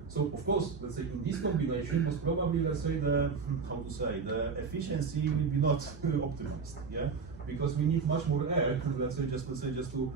So of course, let's say, in this combination was probably, let's say, the the efficiency will be not optimized. Yeah. Because we need much more air to, let's say, just to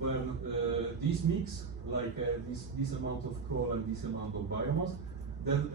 burn this mix, like this amount of coal and this amount of biomass, than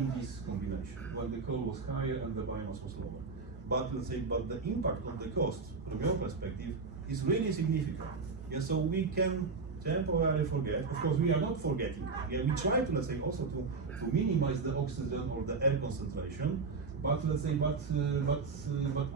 in this combination, when the coal was higher and the biomass was lower. But let's say, but the impact on the cost from your perspective is really significant. Yeah, so we can temporarily forget. Of course, we are not forgetting. Yeah, we try to, let's say, also to minimize the oxygen or the air concentration. But let's say, but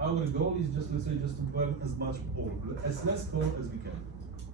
our goal is just, let's say, just to burn as much or as less coal as we can.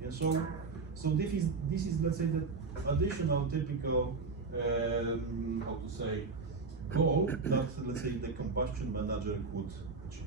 Yeah. So this is let's say the additional typical goal that, let's say, the combustion manager could achieve.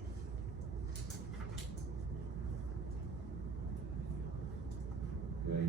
Okay.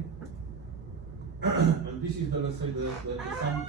And this is the, let's say,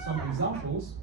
some examples.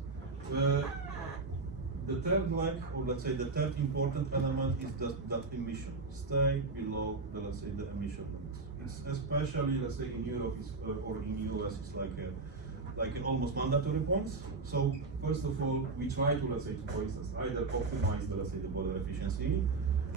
The third leg, or let's say the third important element, is that emission. Stay below the, let's say, the emission limits. It's especially, let's say, in Europe or in US, it's like an almost mandatory points. So first of all, we try to, let's say, for instance, either optimize the, let's say, the boiler efficiency,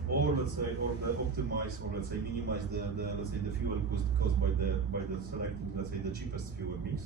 or let's say, or the optimize, or let's say, minimize the let's say, the fuel cost caused by the selecting, let's say, the cheapest fuel mix.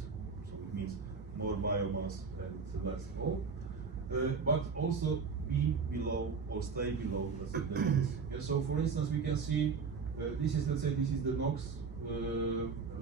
So it means more biomass and less coal. But also be below or stay below, let's say, the limits. Yeah, so for instance, we can see this is, let's say, this is the NOx,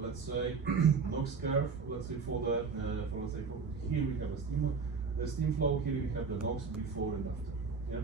let's say, NOx curve. Let's say here we have a steam flow. Here we have the NOx before and after. Yeah.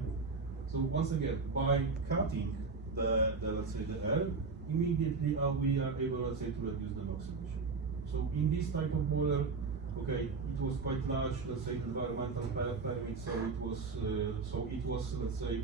So once again, by cutting the let's say the air, immediately we are able, let's say, to reduce the NOx emission. So in this type of boiler, okay, it was quite large, let's say, environmental permit, so it was, let's say,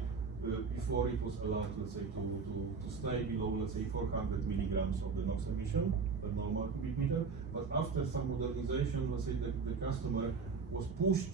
before it was allowed, let's say, to stay below, let's say, 400 milligrams of the NOx emission per normal cubic meter. But after some modernization, let's say, the customer was pushed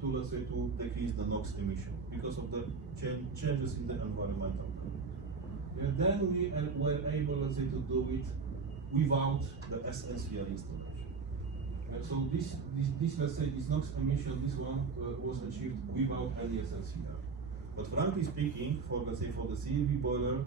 to, let's say, to decrease the NOx emission because of the changes in the environmental permit. And then we were able, let's say, to do it without the SNCR installation. So this let's say, this NOx emission, this one was achieved without any SNCR. But frankly speaking, for, let's say, for the CFB boiler,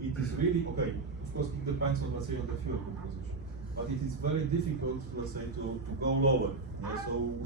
it is really okay. Of course, it depends on, let's say, on the fuel composition. But it is very difficult, let's say, to go lower.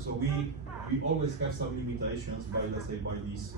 So we always have some limitations by, let's say, by this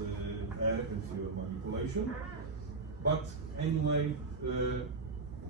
air and fuel manipulation. But anyway,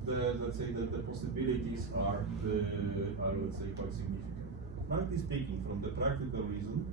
let's say that the possibilities are let's say, quite significant. Frankly speaking, from the practical reason,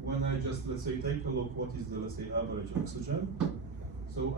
when I just, let's say, take a look what is the, let's say, average oxygen. So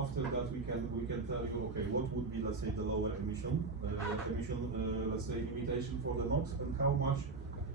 after that we can tell you, okay, what would be, let's say, the lower emission let's say, limitation for the NOx, and how much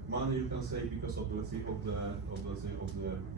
money you can save because of, let's say, of the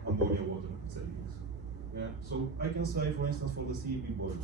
ammonia water savings. Yeah. So I can say, for instance, for the CFB boiler,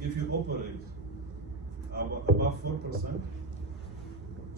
if you operate above 4%,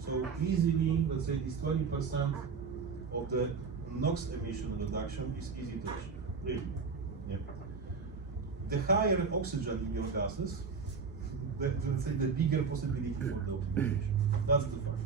so easily, let's say, this 20% of the NOx emission reduction is easy to achieve. Really. Yeah. The higher oxygen in your gases, let's say, the bigger possibility for the optimization. That's the fact.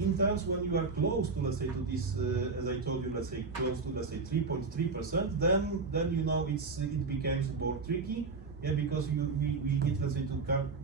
In terms when you are close to, let's say, to this, as I told you, let's say, close to, let's say, 3.3%, then you know it becomes more tricky. Yeah, because we need, let's say, to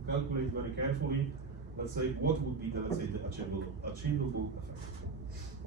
calculate very carefully, let's say, what would be the, let's say, the achievable effect.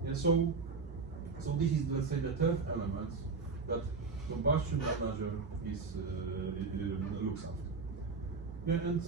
Yeah, so this is, let's say, the third element that combustion manager is looks after. Yeah, and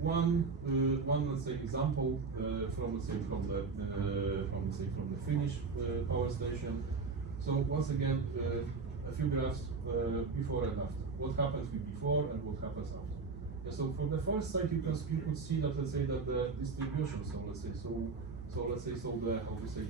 one let's say example from the Finnish power station. So once again, a few graphs before and after. What happens with before and what happens after. Yeah, so from the first side you could see that, let's say, that the distribution. So the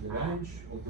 range of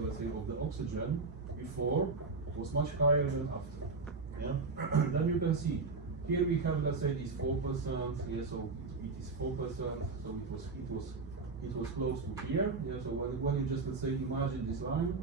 the oxygen before was much higher than after. Yeah. Then you can see here we have, let's say, this 4%. Yeah, so it is 4%. So it was close to here. Yeah. So when you just, let's say, imagine this line.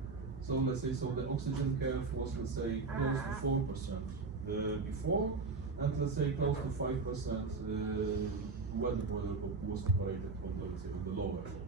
So let's say, so the oxygen curve was, let's say, close to 4% before, and let's say close to 5% when the boiler was operated on the, let's say, on the lower level.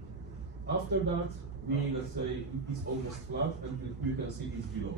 After that, let's say it's almost flat, and you can see it's below.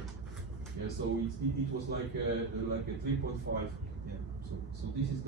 Yeah, so it was like a 3.5. Yeah. So this is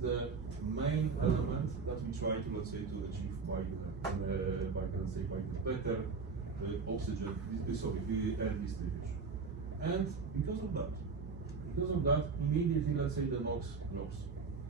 the main element that we try to, let's say, to achieve by the better oxygen, air distribution. And because of that, immediately, let's say, the NOx drops.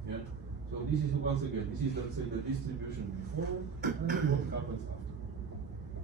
Yeah. So this is, once again, this is, let's say, the distribution before and what happens after.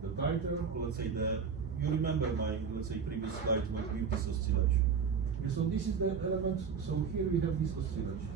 The tighter, let's say, you remember my, let's say, previous slide with this oscillation. Yeah, so this is the element. So here we have this oscillation.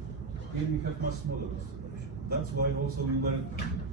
Here we have much smaller oscillation. That's why also we were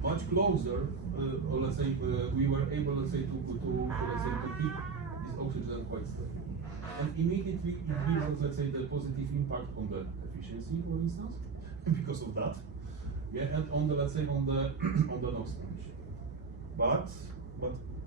much closer, or let's say we were able, let's say, to keep this oxygen quite stable. And immediately it gives us, let's say, the positive impact on the efficiency, for instance, because of that. Yeah, and on the, let's say, on the NOx emission. But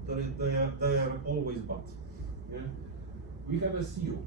they are always but. Yeah, we have a CO.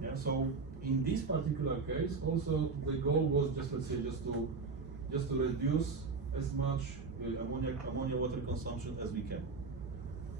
Yeah, so in this particular case, also the goal was just, let's say, just to reduce as much ammonia water consumption as we can.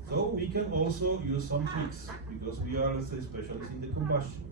So we can also use some tricks because we are, let's say, specialists in the combustion.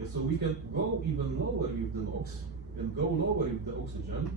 Yeah, so we can go even lower with the NOx and go lower with the oxygen,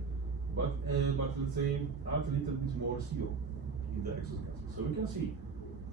but let's say add a little bit more CO in the exhaust gases. So we can see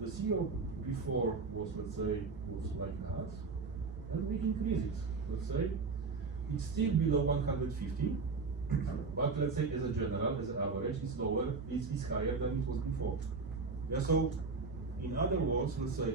the CO before was, let's say, was like that, and we increase it. Let's say it's still below 150, but let's say as a general, as an average, it's lower, it's higher than it was before. Yeah, so in other words, let's say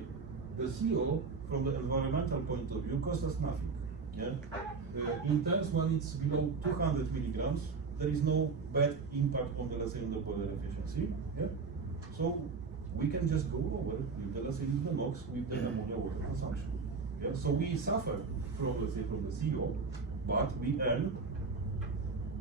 the CO from the environmental point of view costs us nothing. Yeah, in terms when it's below 200 milligrams, there is no bad impact on the, let's say, on the boiler efficiency. Yeah, so we can just go lower with the, let's say, with the NOx, with the ammonia water consumption. Yeah, so we suffer from, let's say, from the CO, but we earn.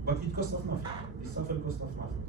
But it costs us nothing. This suffer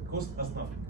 costs us nothing.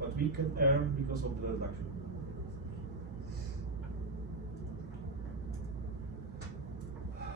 But we can earn because of the reduction.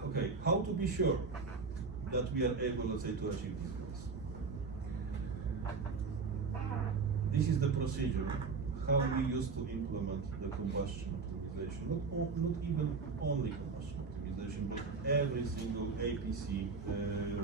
Okay, how to be sure that we are able, let's say, to achieve these goals? This is the procedure, how we used to implement the combustion optimization, not even only combustion optimization, but every single APC,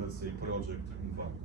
let's say, project involved.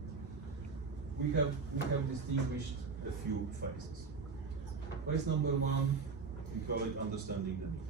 We have distinguished a few phases. Phase number one, we call it understanding the need.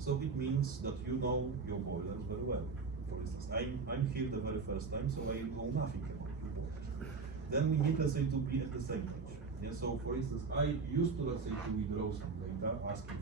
So it means that you know your boiler very well. For instance, I'm here the very first time, so I know nothing about your boiler. Then we need, let's say, to be at the same page. Yeah, so for instance, I used to, let's say, to withdraw some data, asking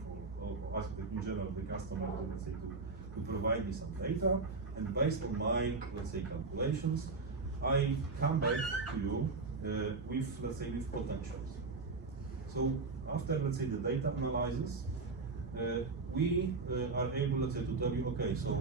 in general the customer to, let's say, to provide me some data, and based on my, let's say, calculations, I come back to you with, let's say, with potentials. So after, let's say, the data analysis, we are able, let's say, to tell you, okay, so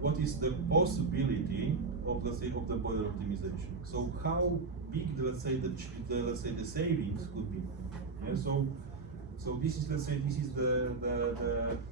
what is the possibility of, let's say, of the boiler optimization? So how big, let's say, the savings could be? Yeah, so this is, let's say, this is the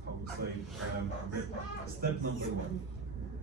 how to say, step number one.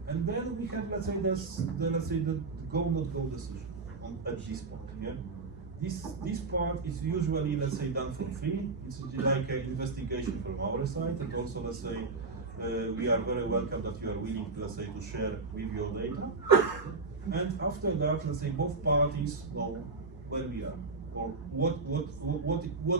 And then we have, let's say, the go not go decision at this point. Yeah, this part is usually, let's say, done for free. It's like an investigation from our side, and also, let's say, we are very welcome that you are willing, let's say, to share with your data. And after that, let's say both parties know where we are, or what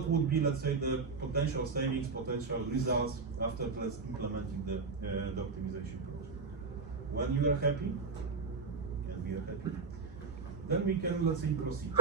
would be, let's say, the potential savings, potential results after implementing the optimization project. When you are happy, and we are happy, then we can, let's say, proceed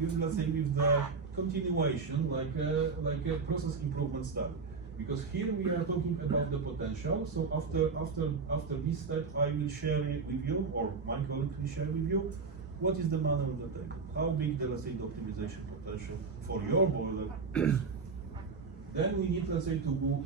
with, let's say, with the continuation, like a process improvement study. Because here we are talking about the potential. So after this step, I will share it with you, or my colleague will share with you, what is the money on the table, how big the, let's say, the optimization potential for your boiler. Then we need, let's say, to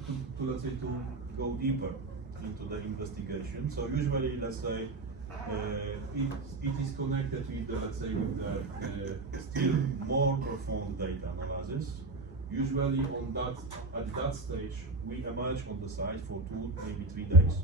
go deeper into the investigation. So usually, let's say, it is connected with the, let's say, with the still more profound data analysis. Usually at that stage, we emerge on the site for 2, maybe 3 days.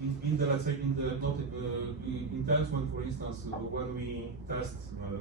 In the, let's say, in times when, for instance, when we test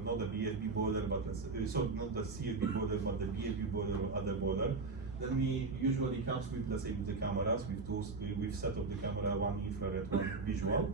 not the BFB boiler, but let's say, so not the CFB boiler, but the BFB boiler or other boiler, then we usually comes with, let's say, with the cameras, with tools, we've set up the camera, one infrared, one visual,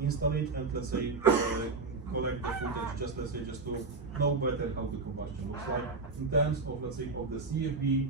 install it, and let's say collect the footage, just let's say, just to know better how the combustion looks like. In terms of, let's say, of the CFB,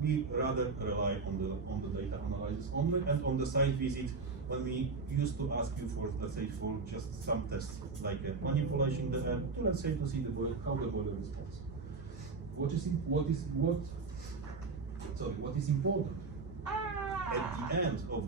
we rather rely on the data analysis only, and on the site visit, when we used to ask you for, let's say, for just some tests, like manipulation the air, to, let's say, to see the boiler, how the boiler responds. What is important at the end of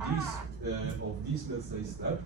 this let's say step,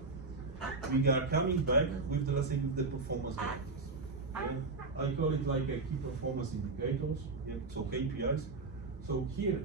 we are coming back with the, let's say, with the performance guarantees. Yeah? I call it like a key performance indicators, yeah? So KPIs. So here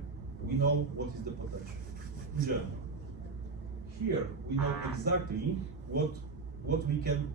we know what is the potential in general. Here we know exactly what we can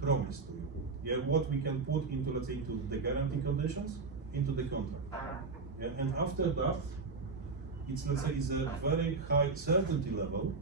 promise to you. Yeah, what we can put into, let's say, into the guarantee conditions, into the contract. Yeah? And after that, it's, let's say, is a very high certainty level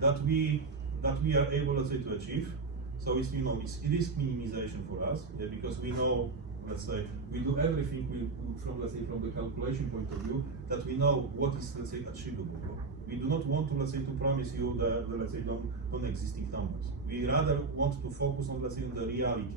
that we are able, let's say, to achieve. So it's, you know, it's risk minimization for us, yeah, because we know, let's say, we do everything from, let's say, from the calculation point of view, that we know what is, let's say, achievable. We do not want to, let's say, to promise you the let's say, non-existing numbers. We rather want to focus on, let's say, on the reality.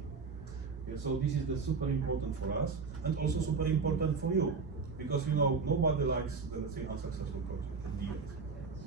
Yeah, so this is the super important for us, and also super important for you, because, you know, nobody likes the, let's say, unsuccessful project in the end.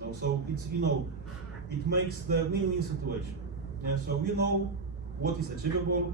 You know, so it's, you know, it makes the win-win situation. Yeah, so we know what is achievable,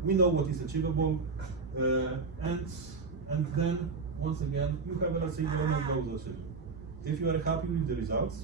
and then once again you have, let's say, your own goals achieved. If you are happy with the results,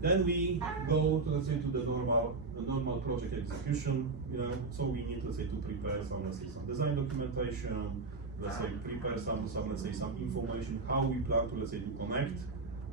then we go to, let's say, to the normal project execution. You know, so we need, let's say, to prepare some, let's say, some design documentation, let's say, prepare some let's say, some information how we plan to, let's say, to connect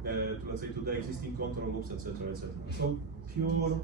to, let's say, to the existing control loops, etc., etc. So pure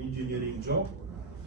engineering job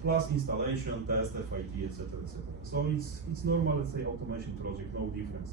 plus installation, test, FIT, etc., etc. So it's normal, let's say, automation project, no difference.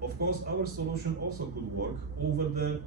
Of course, our solution also could work over the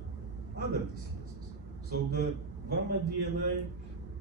other DCSs. So the VAMA DNA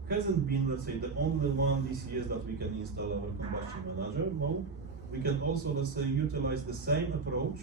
hasn't been, let's say, the only one DCS that we can install our combustion manager. No, we can also, let's say, utilize the same approach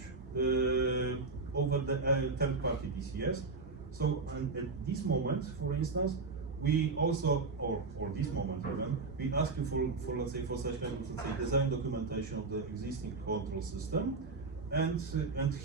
over the third-party DCS. So at this moment, for instance, we also, or this moment even, we ask you for let's say, for such kind of, let's say, design documentation of the existing control system, and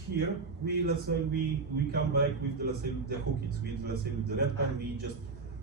here we, let's say, we come back with the, let's say, the hookits, with, let's say, with the red pen, we just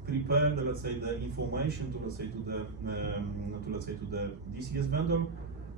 prepare the, let's say, the information to, let's say, to the DCS vendor,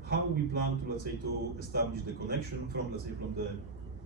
how we plan to, let's say, to establish the connection from, let's say, from the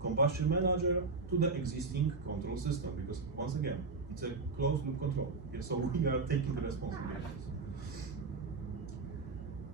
combustion manager to the existing control system, because once again, it's a closed loop control. Yeah, so we are taking the responsibilities.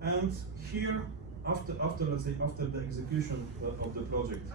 And here, after let's say, after the execution of the project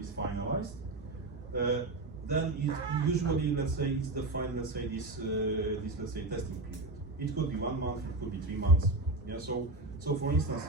is finalized, then it usually, let's say, it's defined, let's say, this let's say, testing period. It could be 1 month, it could be 3 months. Yeah. So for instance,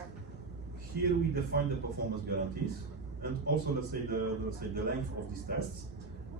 here we define the performance guarantees, and also, let's say, the length of these tests.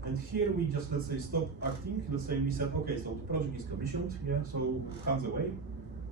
And here we just, let's say, stop acting. Let's say we said, okay, so the project is commissioned, yeah, so hands away.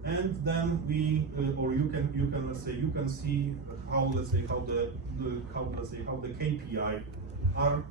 And then we, or you can, let's say, you can see how, let's say, how the KPI are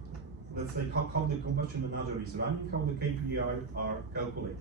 let's say, how the combustion manager is running, how the KPI are calculated.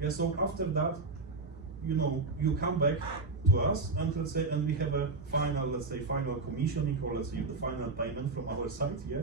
Yeah, so after that, you know, you come back to us and let's say, and we have a final, let's say, final commissioning, or let's say the final payment from our side, yeah.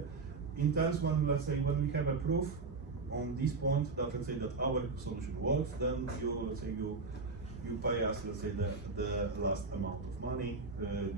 In terms when, let's say, when we have a proof on this point that, let's say, that our solution works, then you, let's say, you pay us, let's say, the last amount of money,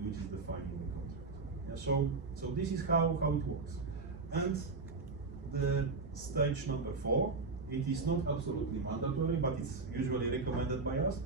which is the final contract. Yeah, so this is how it works. And the stage number 4, it is not absolutely mandatory, but it's usually recommended by us,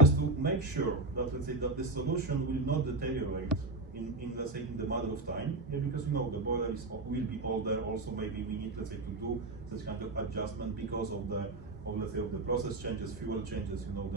just to make sure that, let's say, that the solution will not deteriorate in let's say, in the matter of time, yeah, because you know the boiler will be older. Also, maybe we need, let's say, to do such kind of adjustment because of let's say, of the process changes, fuel changes, you know,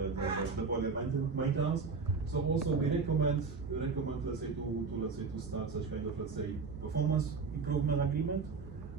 the boiler maintenance. So also we recommend let's say, to start such kind of, let's say, performance improvement agreement,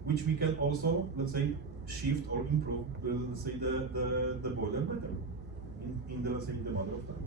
which we can also, let's say, shift or improve, let's say, the boiler better in the, let's say, in the matter of time.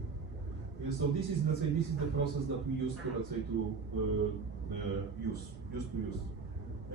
Yeah, so this is, let's say, this is the process that we use to, let's say, to use,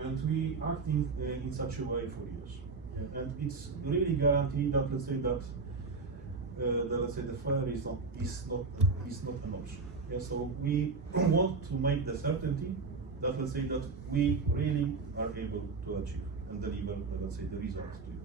and we acting in such a way for years, yeah, and it's really guaranteed that, let's say, that let's say, the fire is not an option. Yeah, so we want to make the certainty that, let's say, that we really are able to achieve and deliver, let's say, the results to you.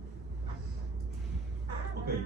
Okay,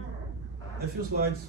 a few slides.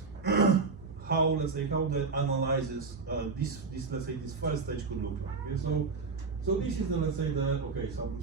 How, let's say, how the analysis this let's say, this first stage could look like. Yeah, so this is the, let's say, the, okay, some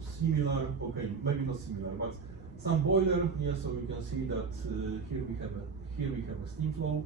similar, okay, maybe not similar, but some boiler. Yeah, so we can see that here we have a steam flow.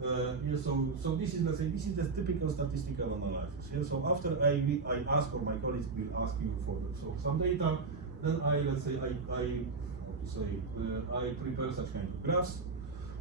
Yeah, so this is, let's say, this is the typical statistical analysis. Yeah, so after I ask, or my colleagues will ask you for some data, then I, let's say, I prepare such kind of graphs,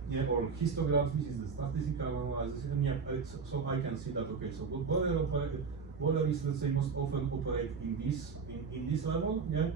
yeah, or histograms. This is the statistical analysis, and yeah, so I can see that, okay, so boiler is, let's say, most often operate in this level, yeah.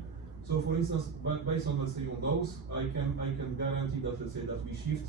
So for instance, based on, let's say, on those, I can guarantee that, let's say, that we shift,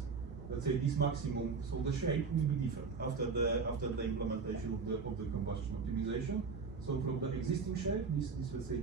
let's say, this maximum, so the shape will be different after the implementation of the combustion optimization. So from the existing shape, this let's say,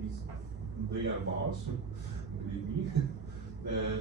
they are bars, believe me.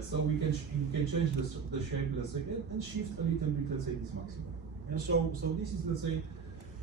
So we can change the shape, let's say, and shift a little bit, let's say, this maximum. And so this is, let's say,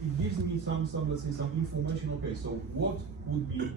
it gives me some let's say, some information. Okay, so what would be,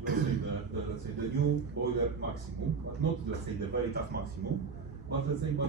let's say, the new boiler maximum, but not, let's say, the very tough maximum, but let's say, the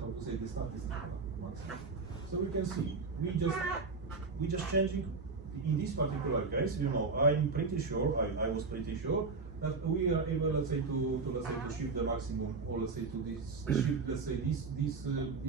how to say, the statistical maximum. So we can see we just changing in this particular case. You know, I'm pretty sure, I was pretty sure that we are able, let's say, to shift the maximum, or let's say, to shift, let's say, this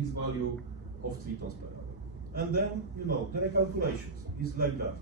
value of 3 tons per hour. And then, you know, the recalculations is like that.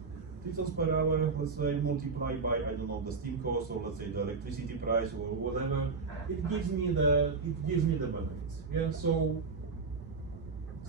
3 tons per hour, let's say, multiplied by, I don't know, the steam cost, or let's say the electricity price, or whatever. It gives me the benefits. Yeah. So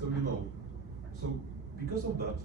you know, so because of that,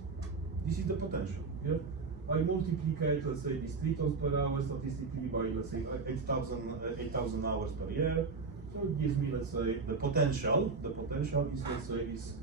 this is the potential. Yeah. I multiply, let's say, this 3 tons per hour statistically by, let's say, 8,000 hours per year. So it gives me, let's say, the potential. The potential is, let's say, is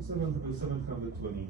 720,000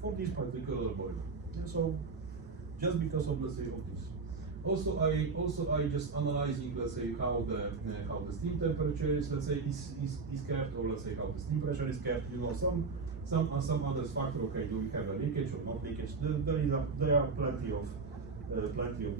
for this particular boiler. Yeah, so just because of, let's say, of this. Also, I just analyzing, let's say, how the steam temperature is, let's say, is kept, or let's say, how the steam pressure is kept. You know, some other factor. Okay, do we have a leakage or not leakage? There are plenty of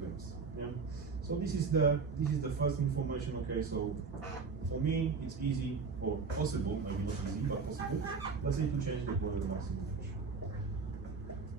them. Yeah. So this is the first information. Okay, so for me it's easy, or possible, maybe not easy, but possible, let's say, to change the boiler maximum pressure.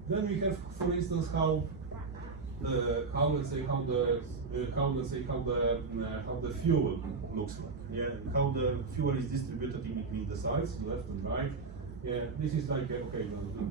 Then we have, for instance, how the fuel looks like. Yeah, how the fuel is distributed in between the sides, left and right. Yeah, this is like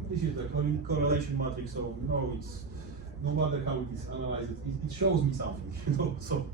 this is the correlation matrix. So you know, it's no matter how it is analyzed, it shows me something. You know, so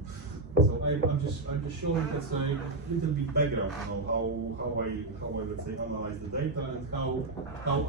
I'm just showing, let's say, a little bit background. You know, how I let's say, analyze the data, and how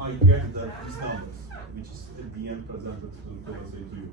I get these numbers, which is at the end presented to let's say, to you.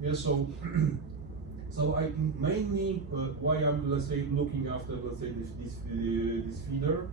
Yeah. So I mainly why I'm, let's say, looking after, let's say, this feeder.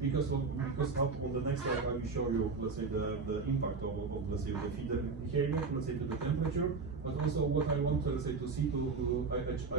because up on the next slide I will show you, let's say, the impact of let's say the feeder behavior, let's say, to the temperature, but also what I want to, let's say, to see I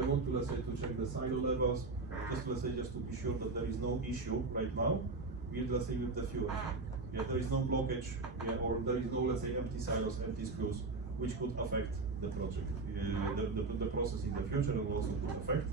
want to, let's say, to check the silo levels, just to be sure that there is no issue right now with, let's say, with the fuel. Yeah, there is no blockage, yeah, or there is no, let's say, empty silos, empty screws, which could affect the project, the process in the future, and also could affect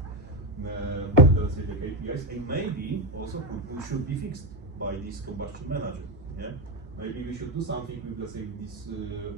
let's say, the KPIs, and maybe also should be fixed by this combustion manager. Yeah, maybe we should do something with, let's say, this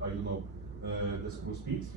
I don't know, the screw speeds,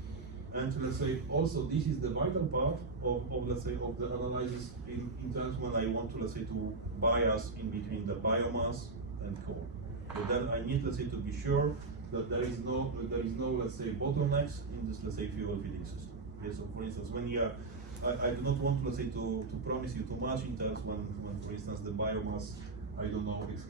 and let's say also this is the vital part of let's say of the analysis in terms when I want to, let's say, to bias in between the biomass and coal. But then I need, let's say, to be sure that there is no let's say bottlenecks in this, let's say, fuel feeding system. Yeah, so for instance, when you are, I do not want, let's say, to promise you too much in terms when for instance the biomass, I don't know,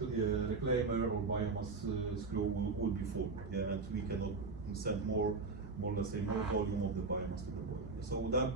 reclaimer or biomass screw will be full, yeah, and we cannot send more let's say more volume of the biomass to the boiler. So that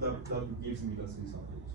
gives me, let's say, some clues.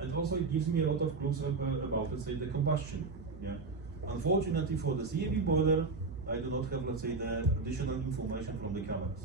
And also it gives me a lot of clues about, let's say, the combustion. Yeah. Unfortunately for the CAV boiler, I do not have, let's say, the additional information from the cameras,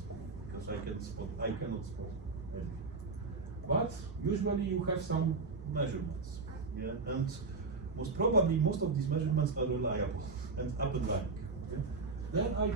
because I cannot spot anything. But usually you have some measurements, yeah, and most probably most of these measurements are reliable and up and running. Yeah? Then I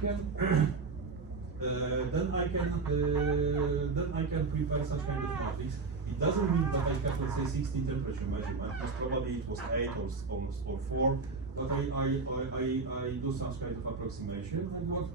can prepare such kind of matrix. It doesn't mean that I have, let's say, 16 temperature measurement. Most probably it was 8 or 4. But I do such kind of approximation, and what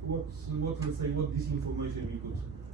let's say, what this information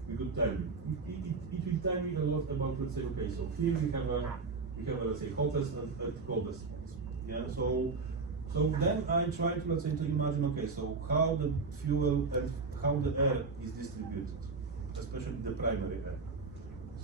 we could tell me. It will tell me a lot about, let's say, okay, so here we have a let's say hottest and coldest spots. Yeah, so then I try to, let's say, to imagine, okay, so how the fuel and how the air is distributed, especially the primary air.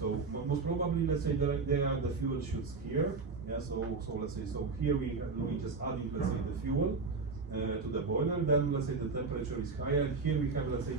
So most probably, let's say, there are the fuel chutes here. Yeah, so let's say, so here we just adding, let's say, the fuel to the boiler. Then let's say the temperature is higher. And here we have, let's say,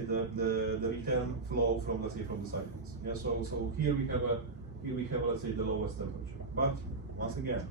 the return flow from, let's say, from the cycles. Yeah, so here we have let's say the lowest temperature. But once again,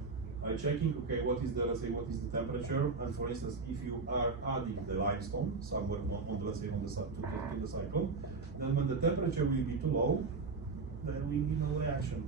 I'm checking, okay, what is the temperature, and for instance, if you are adding the limestone somewhere on the, let's say, to the cycle, then when the temperature will be too low, then we need no reaction.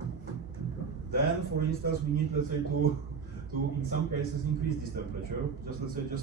Then, for instance, we need, let's say, to in some cases increase this temperature, just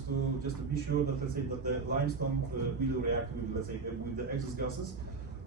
to be sure that, let's say, that the limestone will react with, let's say, with the exhaust gases,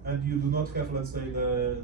and you do not have, let's say, the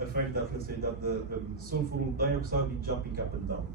effect that, let's say, that the sulfur dioxide is jumping up and down.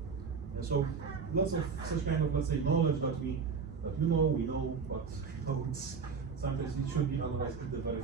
And so lots of such kind of, let's say, knowledge that we know, but it's sometimes it should be analyzed at the very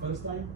first time.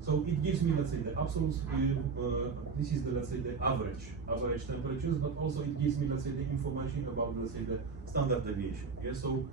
So it gives me, let's say, the absolute, this is the, let's say, the average temperatures, but also it gives me, let's say, the information about, let's say, the standard deviation. Yeah, so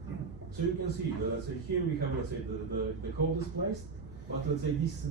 you can see, let's say, here we have, let's say, the coldest place, but let's say this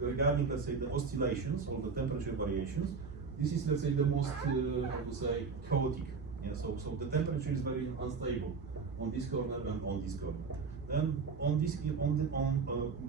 regarding, let's say, the oscillations or the temperature variations, this is, let's say, the most, how to say, chaotic. Yeah, so the temperature is very unstable on this corner and on this corner. Then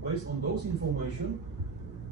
based on those information,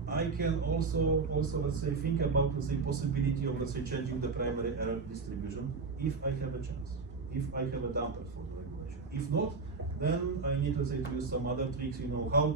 I can also let's say think about, let's say, possibility of, let's say, changing the primary air distribution if I have a chance, if I have a damper for the regulation. If not, then I need, let's say, to use some other tricks, how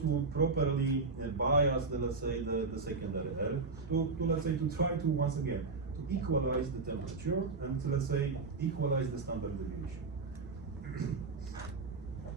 to properly bias the, let's say, the secondary air to let's say, to try to once again to equalize the temperature and to, let's say, equalize the standard deviation.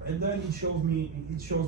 And then it shows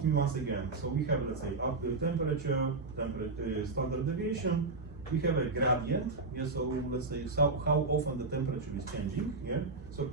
me once again. So we have, let's say, up the temperature, standard deviation. We have a gradient. Yeah. So let's say how often the temperature is changing. Yeah. So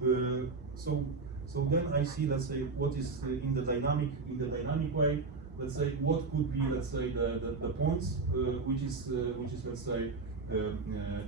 then I see, let's say, what is in the dynamic way. Let's say what could be, let's say, the points which is let's say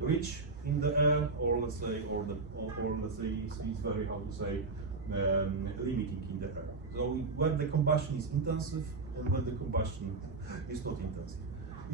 rich in the air, or let's say it's very, how to say, limiting in the air. So when the combustion is intensive and when the combustion is not intensive.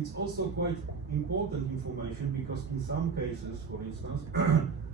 It's also quite important information because in some cases, for instance,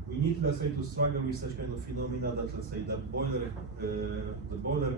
we need, let's say, to struggle with such kind of phenomena that, let's say, the boiler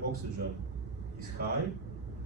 oxygen is high,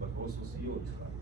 but also CO is high.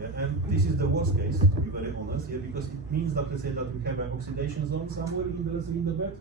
Yeah, and this is the worst case, to be very honest, yeah, because it means that, let's say, that we have an oxidation zone somewhere in the, let's say, in the bed,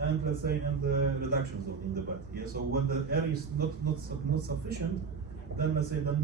and let's say, and the reduction zone in the bed. Yeah, so when the air is not sufficient, then let's say then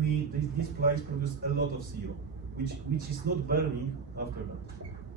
this place produces a lot of CO, which is not burning after that.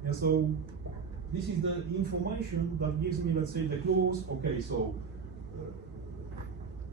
Yeah, so this is the information that gives me, let's say, the clues. Okay, so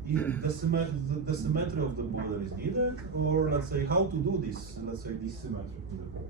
the symmetry of the border is needed, or let's say how to do this, let's say this symmetry in the border.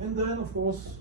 And then, of course,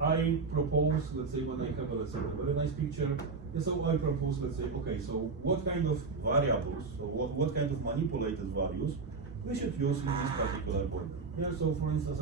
I propose, let's say, when I have let's say, a very nice picture, so I propose, let's say, okay, so what kind of variables, or what kind of manipulated values we should use in this particular border. Yeah, so for instance,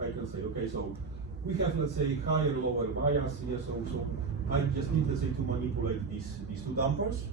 I can say, okay, so we have, let's say, higher, lower bias here, so I just need, let's say, to manipulate these two dampers.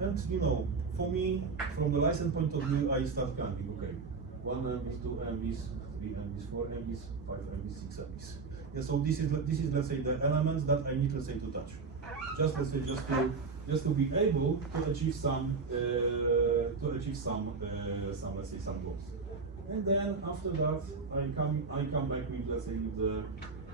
And, you know, for me, from the license point of view, I start counting, okay, 1 MVs, 2 MVs, 3 MVs, 4 MVs, 5 MVs, 6 MVs. Yeah, so this is, let's say, the elements that I need, let's say, to touch. Just, let's say, just to be able to achieve some, let's say, some goals. And then after that, I come back with, let's say, with the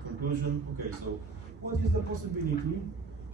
conclusion. Okay, so what is the possibility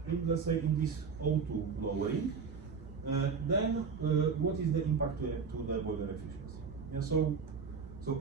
in, let's say, in this O2 lowering? Then what is the impact to the boiler efficiency? And so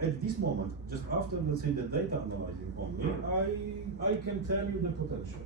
at this moment, just after, let's say, the data analyzing only, I can tell you the potential.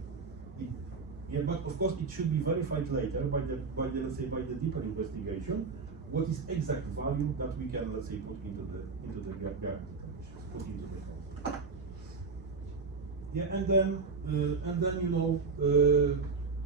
Yeah, but of course it should be verified later by the let's say, by the deeper investigation. What is exact value that we can, let's say, put into the guarantee conditions, put into the code. Yeah, and then you know,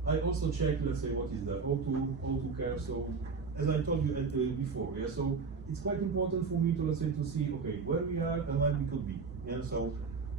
I also check, let's say, what is the O2 curve. So as I told you before, yeah, so it's quite important for me to, let's say, to see, okay, where we are and where we could be. Yeah, so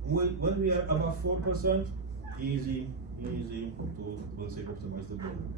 when we are above 4%, easy to, let's say, optimize the boiler.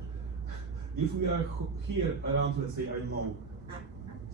If we are here around, let's say, I know,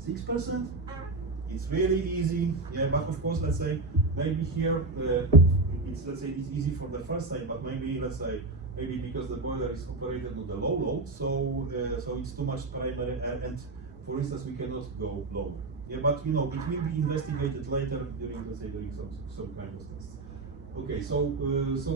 6%, it's really easy. Yeah, but of course, let's say, maybe here, it's easy for the first time, but maybe, let's say, maybe because the boiler is operated with the low load, so it's too much primary air, and for instance, we cannot go lower. Yeah, but you know, it will be investigated later during, let's say, some kind of tests. Okay, so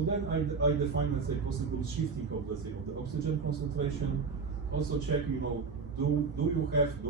then I define, let's say, possible shifting of, let's say, of the oxygen concentration. Also check, you know, do we have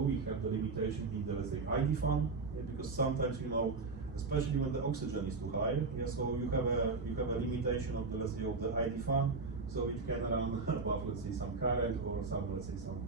the limitation in the, let's say, ID fan? Yeah, because sometimes, you know, especially when the oxygen is too high, yeah, so you have a limitation of the, let's say, of the ID fan, so it can run above, let's say, some current or some, let's say, some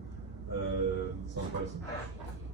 percentage.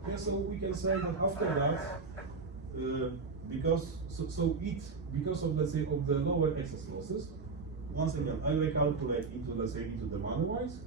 Yeah, so we can say that after that, because of, let's say, of the lower excess losses, once again I recalculate into, let's say, into the manualize.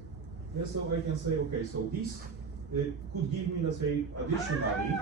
Yeah, so I can say, okay, so this could give me, let's say, additionally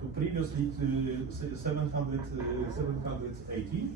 to previously to 780,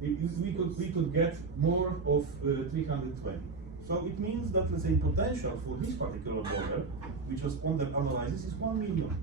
we could get more of 320. So it means that, let's say, potential for this particular boiler, which was under analysis, is 1 million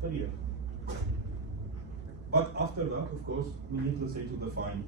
per year. But after that, of course, we need, let's say, to define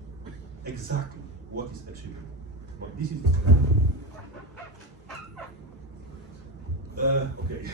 exactly what is achievable. But this is okay.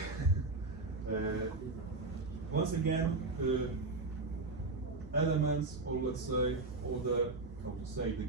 Once again, elements, or let's say, or the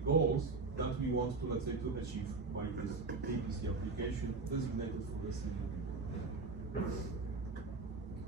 goals that we want to, let's say, to achieve by this APC application designated for the single.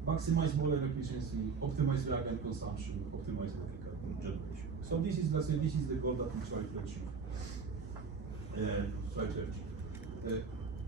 Maximize boiler efficiency, optimize reagent consumption, optimize electrical generation. So this is, let's say, this is the goal that we try to achieve.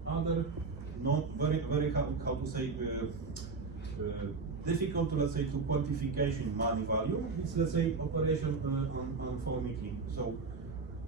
Other not very how to say difficult to, let's say, to quantification money value. It's, let's say, operation on formicky. So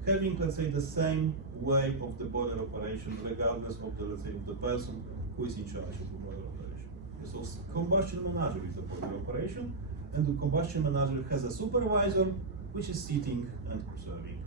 having, let's say, the same way of the boiler operation regardless of the, let's say, of the person who is in charge of the boiler operation. So combustion manager is the boiler operation, and the combustion manager has a supervisor which is sitting and observing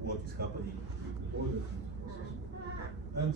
what is happening with the boiler process. And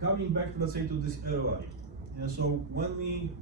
coming back, let's say, to this ROI. And so when we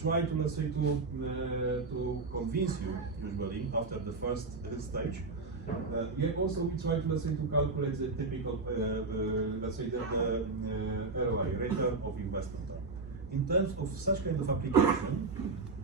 try to, let's say, to convince you, usually after the first stage, we try to, let's say, to calculate the typical, let's say, the ROI, return of investment. in terms of such kind of application,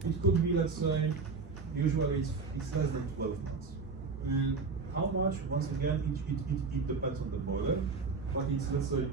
it could be, let's say, usually it's less than 12 months. How much? Once again, it depends on the boiler, but it's, let's say,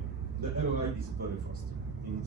the ROI is very fast in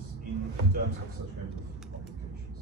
terms of such kind of applications.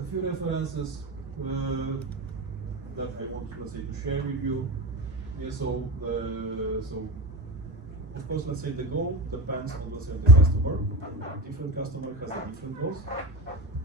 A few references that I want, let's say, to share with you. Yeah, so of course, let's say the goal depends on, let's say, the customer. Different customer has a different goals.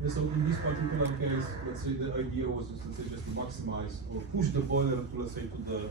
Yeah, so in this particular case, let's say the idea was just, let's say, just to maximize or push the boiler to, let's say, to the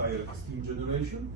higher steam generation.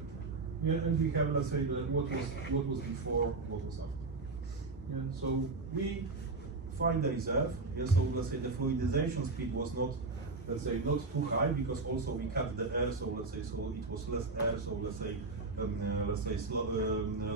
Yeah, and we have, let's say, what was before, what was after. Yeah, so we find the reserve. Yeah, so let's say the fluidization speed was not, let's say, not too high, because also we cut the air, so let's say, so it was less air, so let's say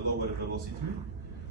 lower velocity.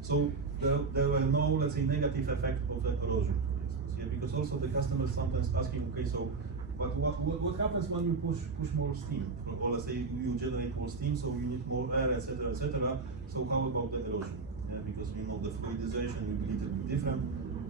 So there were no, let's say, negative effect of the erosion, for instance. Yeah, because also the customers sometimes asking, okay, so but what happens when you push more steam, or let's say you generate more steam, so you need more air, etc., etc. So how about the erosion? Yeah, because we know the fluidization will be a little bit different.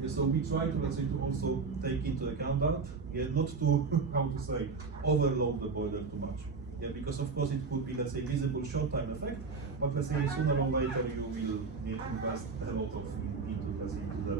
Yeah, so we try to, let's say, to also take into account that, yeah, not to how to say overload the boiler too much. Yeah, because of course it could be, let's say, visible short-time effect, but let's say sooner or later you will invest a lot of into, let's say, the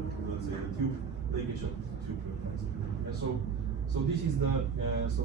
tube leakage of tube replacement. Yeah, so this is the let's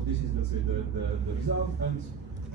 say the result, and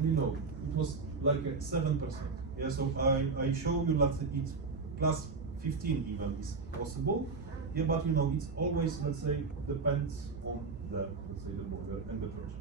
you know it was like a 7%. Yeah, so I show you that it's plus 15 even is possible. Yeah, but you know it's always, let's say, depends on the, let's say, the boiler and the project.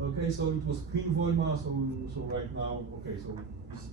Okay, so it was Queen Voima. So right now, okay, so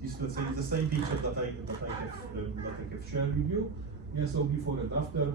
it's let's say the same picture that I have shared with you. Yeah, so before and after.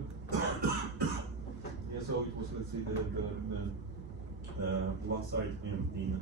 Yeah, so it was, let's say, the one side in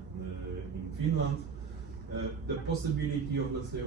Finland. The possibility of, let's say,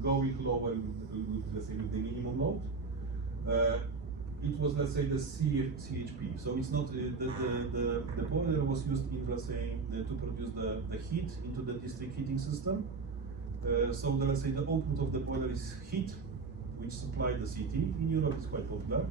going lower with, let's say, with the minimum load. It was, let's say, the CHP. So it's not the boiler was used in, let's say, to produce the heat into the district heating system. So let's say the output of the boiler is heat, which supply the city. In Europe, it's quite popular,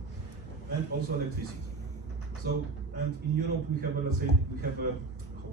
and also electricity. So, and in Europe we have, let's say, how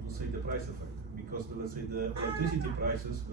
to say, the price effect, because let's say the electricity prices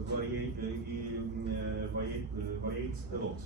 variates a lot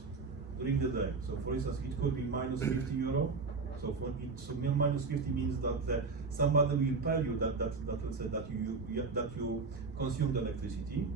during the day. So, for instance, it could be minus 50 euro. So for it, so minus 50 means that somebody will tell you that let's say that you consume the electricity,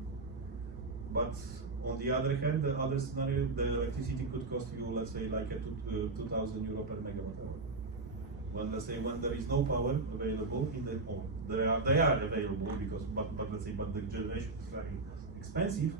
but on the other hand, the other scenario, the electricity could cost you, let's say, like a 2,000 euro per megawatt hour. When, let's say, when there is no power available in the home, they are available, because but let's say, but the generation is very expensive.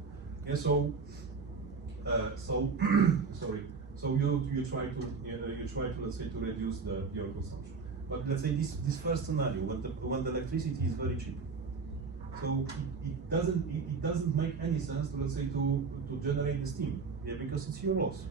Yeah, so sorry. So you try to let's say to reduce your consumption. But let's say this first scenario, when the electricity is very cheap, so it doesn't make any sense to, let's say, to generate the steam, yeah, because it's your loss.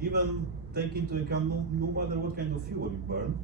Even take into account no matter what kind of fuel you burn.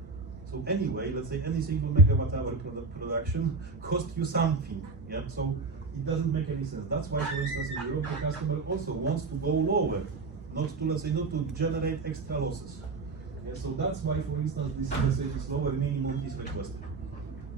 So anyway, let's say any single megawatt hour production costs you something, yeah. So it doesn't make any sense. That's why, for instance, in Europe, the customer also wants to go lower, not to generate extra losses. Yeah, so that's why, for instance, this lower minimum is requested,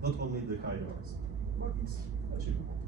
not only the higher ones, but it's achievable.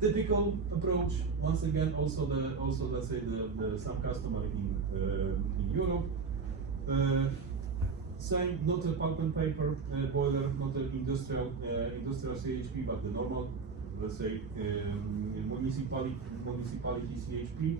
Typical approach, once again, also let's say the some customer in Europe. Same, not a pulp and paper boiler, not an industrial CHP, but the normal, let's say, municipality CHP.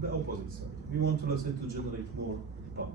The opposite side. We want to, let's say, to generate more power.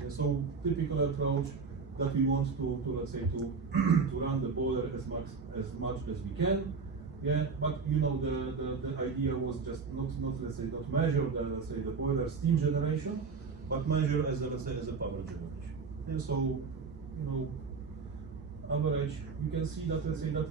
Yeah, so typical approach that we want to let's say to run the boiler as much as we can. Yeah, but you know the idea was just not let's say not measure the boiler steam generation, but measure as a power generation. And so, you know, average, you can see that, let's say, that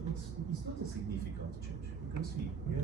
it's not a significant change. You can see, yeah,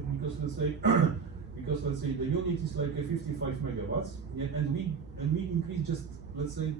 because let's say the unit is like a 55 megawatts, yeah, and we increase just, let's say,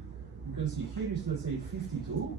you can see here is, let's say, 52,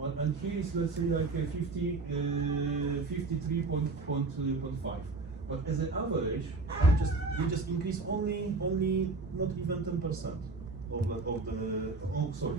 And here is, let's say, like a 53.5. But as an average, we just increase only not even 10% of the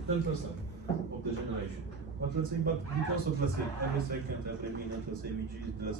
10% of the generation. But let's say, because of, let's say, every second, every minute, let's say,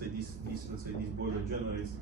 this boiler generates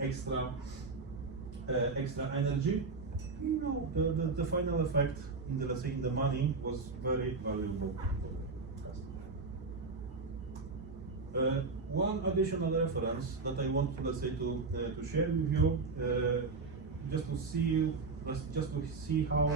extra energy, you know, the final effect in the, let's say, in the money was very valuable for the customer. One additional reference that I want to, let's say, to share with you, just to see how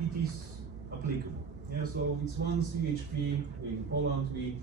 it is applicable. Yeah, so it's one CHP in Poland. We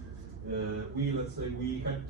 let's say we had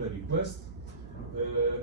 a request,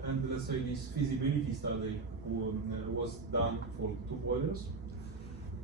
and let's say this feasibility study was done for 2 boilers.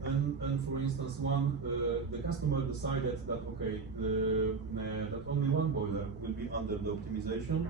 And for instance, the customer decided that okay, that only 1 boiler will be under the optimization,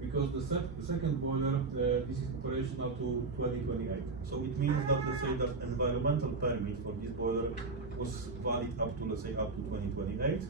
because the second boiler this is operational to 2028. So it means that, let's say, that environmental permit for this boiler was valid up to, let's say, up to 2028.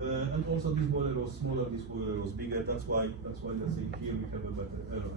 And also this boiler was smaller, this boiler was bigger. That's why let's say here we have a better error.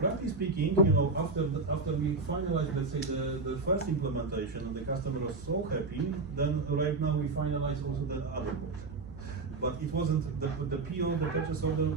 Practically speaking, you know, after we finalized, let's say, the first implementation, and the customer was so happy, then right now we finalize also the other boiler. But it wasn't the PO, the purchase order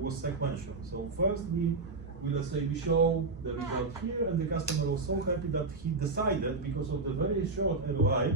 was sequential. So first we let's say we show the result here, and the customer was so happy that he decided, because of the very short ROI,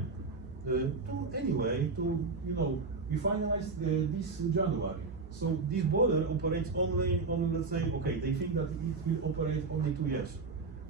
we finalized this January. So this boiler operates only, let's say, okay, they think that it will operate only 2 years.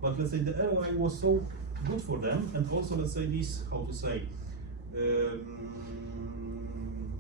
But let's say the ROI was so good for them, and also, let's say, this, how to say,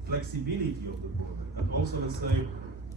flexibility of the boiler, and also, let's say,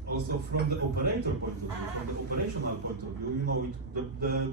also from the operator point of view, from the operational point of view, you know,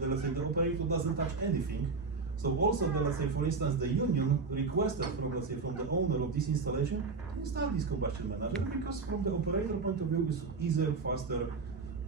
let's say the operator doesn't touch anything. So also, let's say, for instance, the union requested from, let's say, from the owner of this installation to install this combustion manager, because from the operator point of view, it's easier, faster,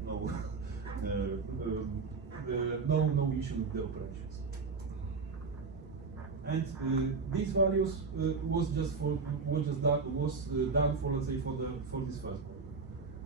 no issue with the operations. And these values was done for, let's say, for this first one.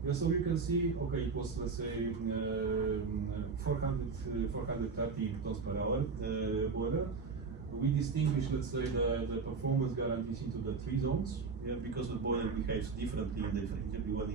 Yeah, so you can see, okay, it was, let's say, 430 tons per hour boiler. We distinguish, let's say, the performance guarantees into the 3 zones. Yeah, because the boiler behaves differently when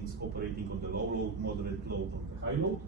it's operating on the low load, moderate load, on the high load.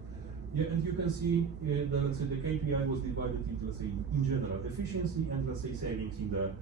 Yeah, and you can see let's say the KPI was divided into, let's say, in general efficiency, and, let's say, savings in the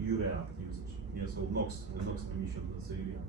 urea usage. Yeah, so NOx emission, let's say, urea.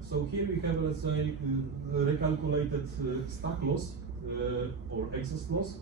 So here we have, let's say, recalculated stack loss or excess loss.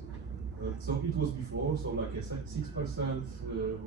So it was before, so like a 6%,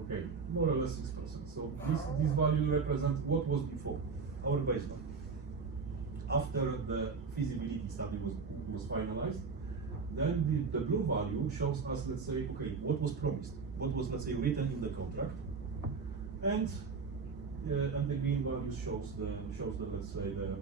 okay, more or less 6%. So this value represents what was before, our baseline. After the feasibility study was finalized, then the blue value shows us, let's say, okay, what was promised, what was, let's say, written in the contract, and the green value shows the let's say the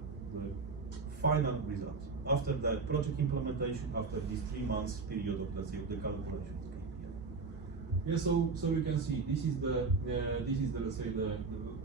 final result after the project implementation, after this 3 months period of, let's say, of the calculation. Yeah, so you can see this is the let's say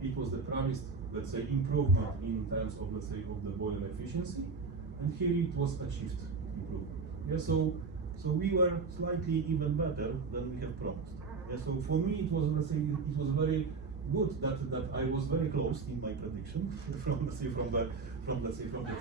it was the promised, let's say, improvement in terms of, let's say, of the boiler efficiency, and here it was achieved improvement. Yeah, so we were slightly even better than we have promised. Yeah, so for me it was, let's say, it was very good that I was very close in my prediction from the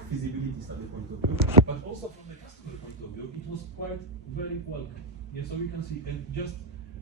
feasibility study point of view, but also from the customer point of view, it was quite very welcome. Yeah, so you can see, and just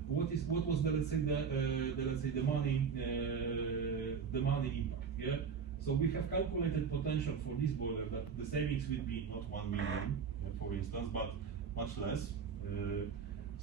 what was the, let's say, the money impact. Yeah, so we have calculated potential for this boiler that the savings will be not 1 million, for instance, but much less.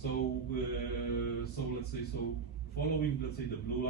So let's say, following, let's say, the blue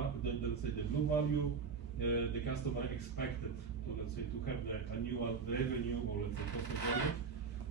value, the customer expected to, let's say, to have the annual revenue, or, let's say, cost of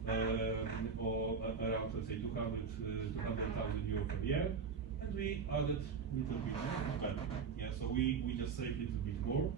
ownership, or around, let's say, 200,000 euro per year, and we added a little bit more. Yeah, so we just saved a little bit more,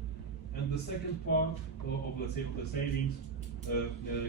and the second part of let's say, of the savings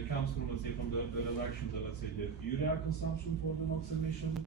comes from, let's say, from the reduction, let's say, the urea consumption for the NOx emission.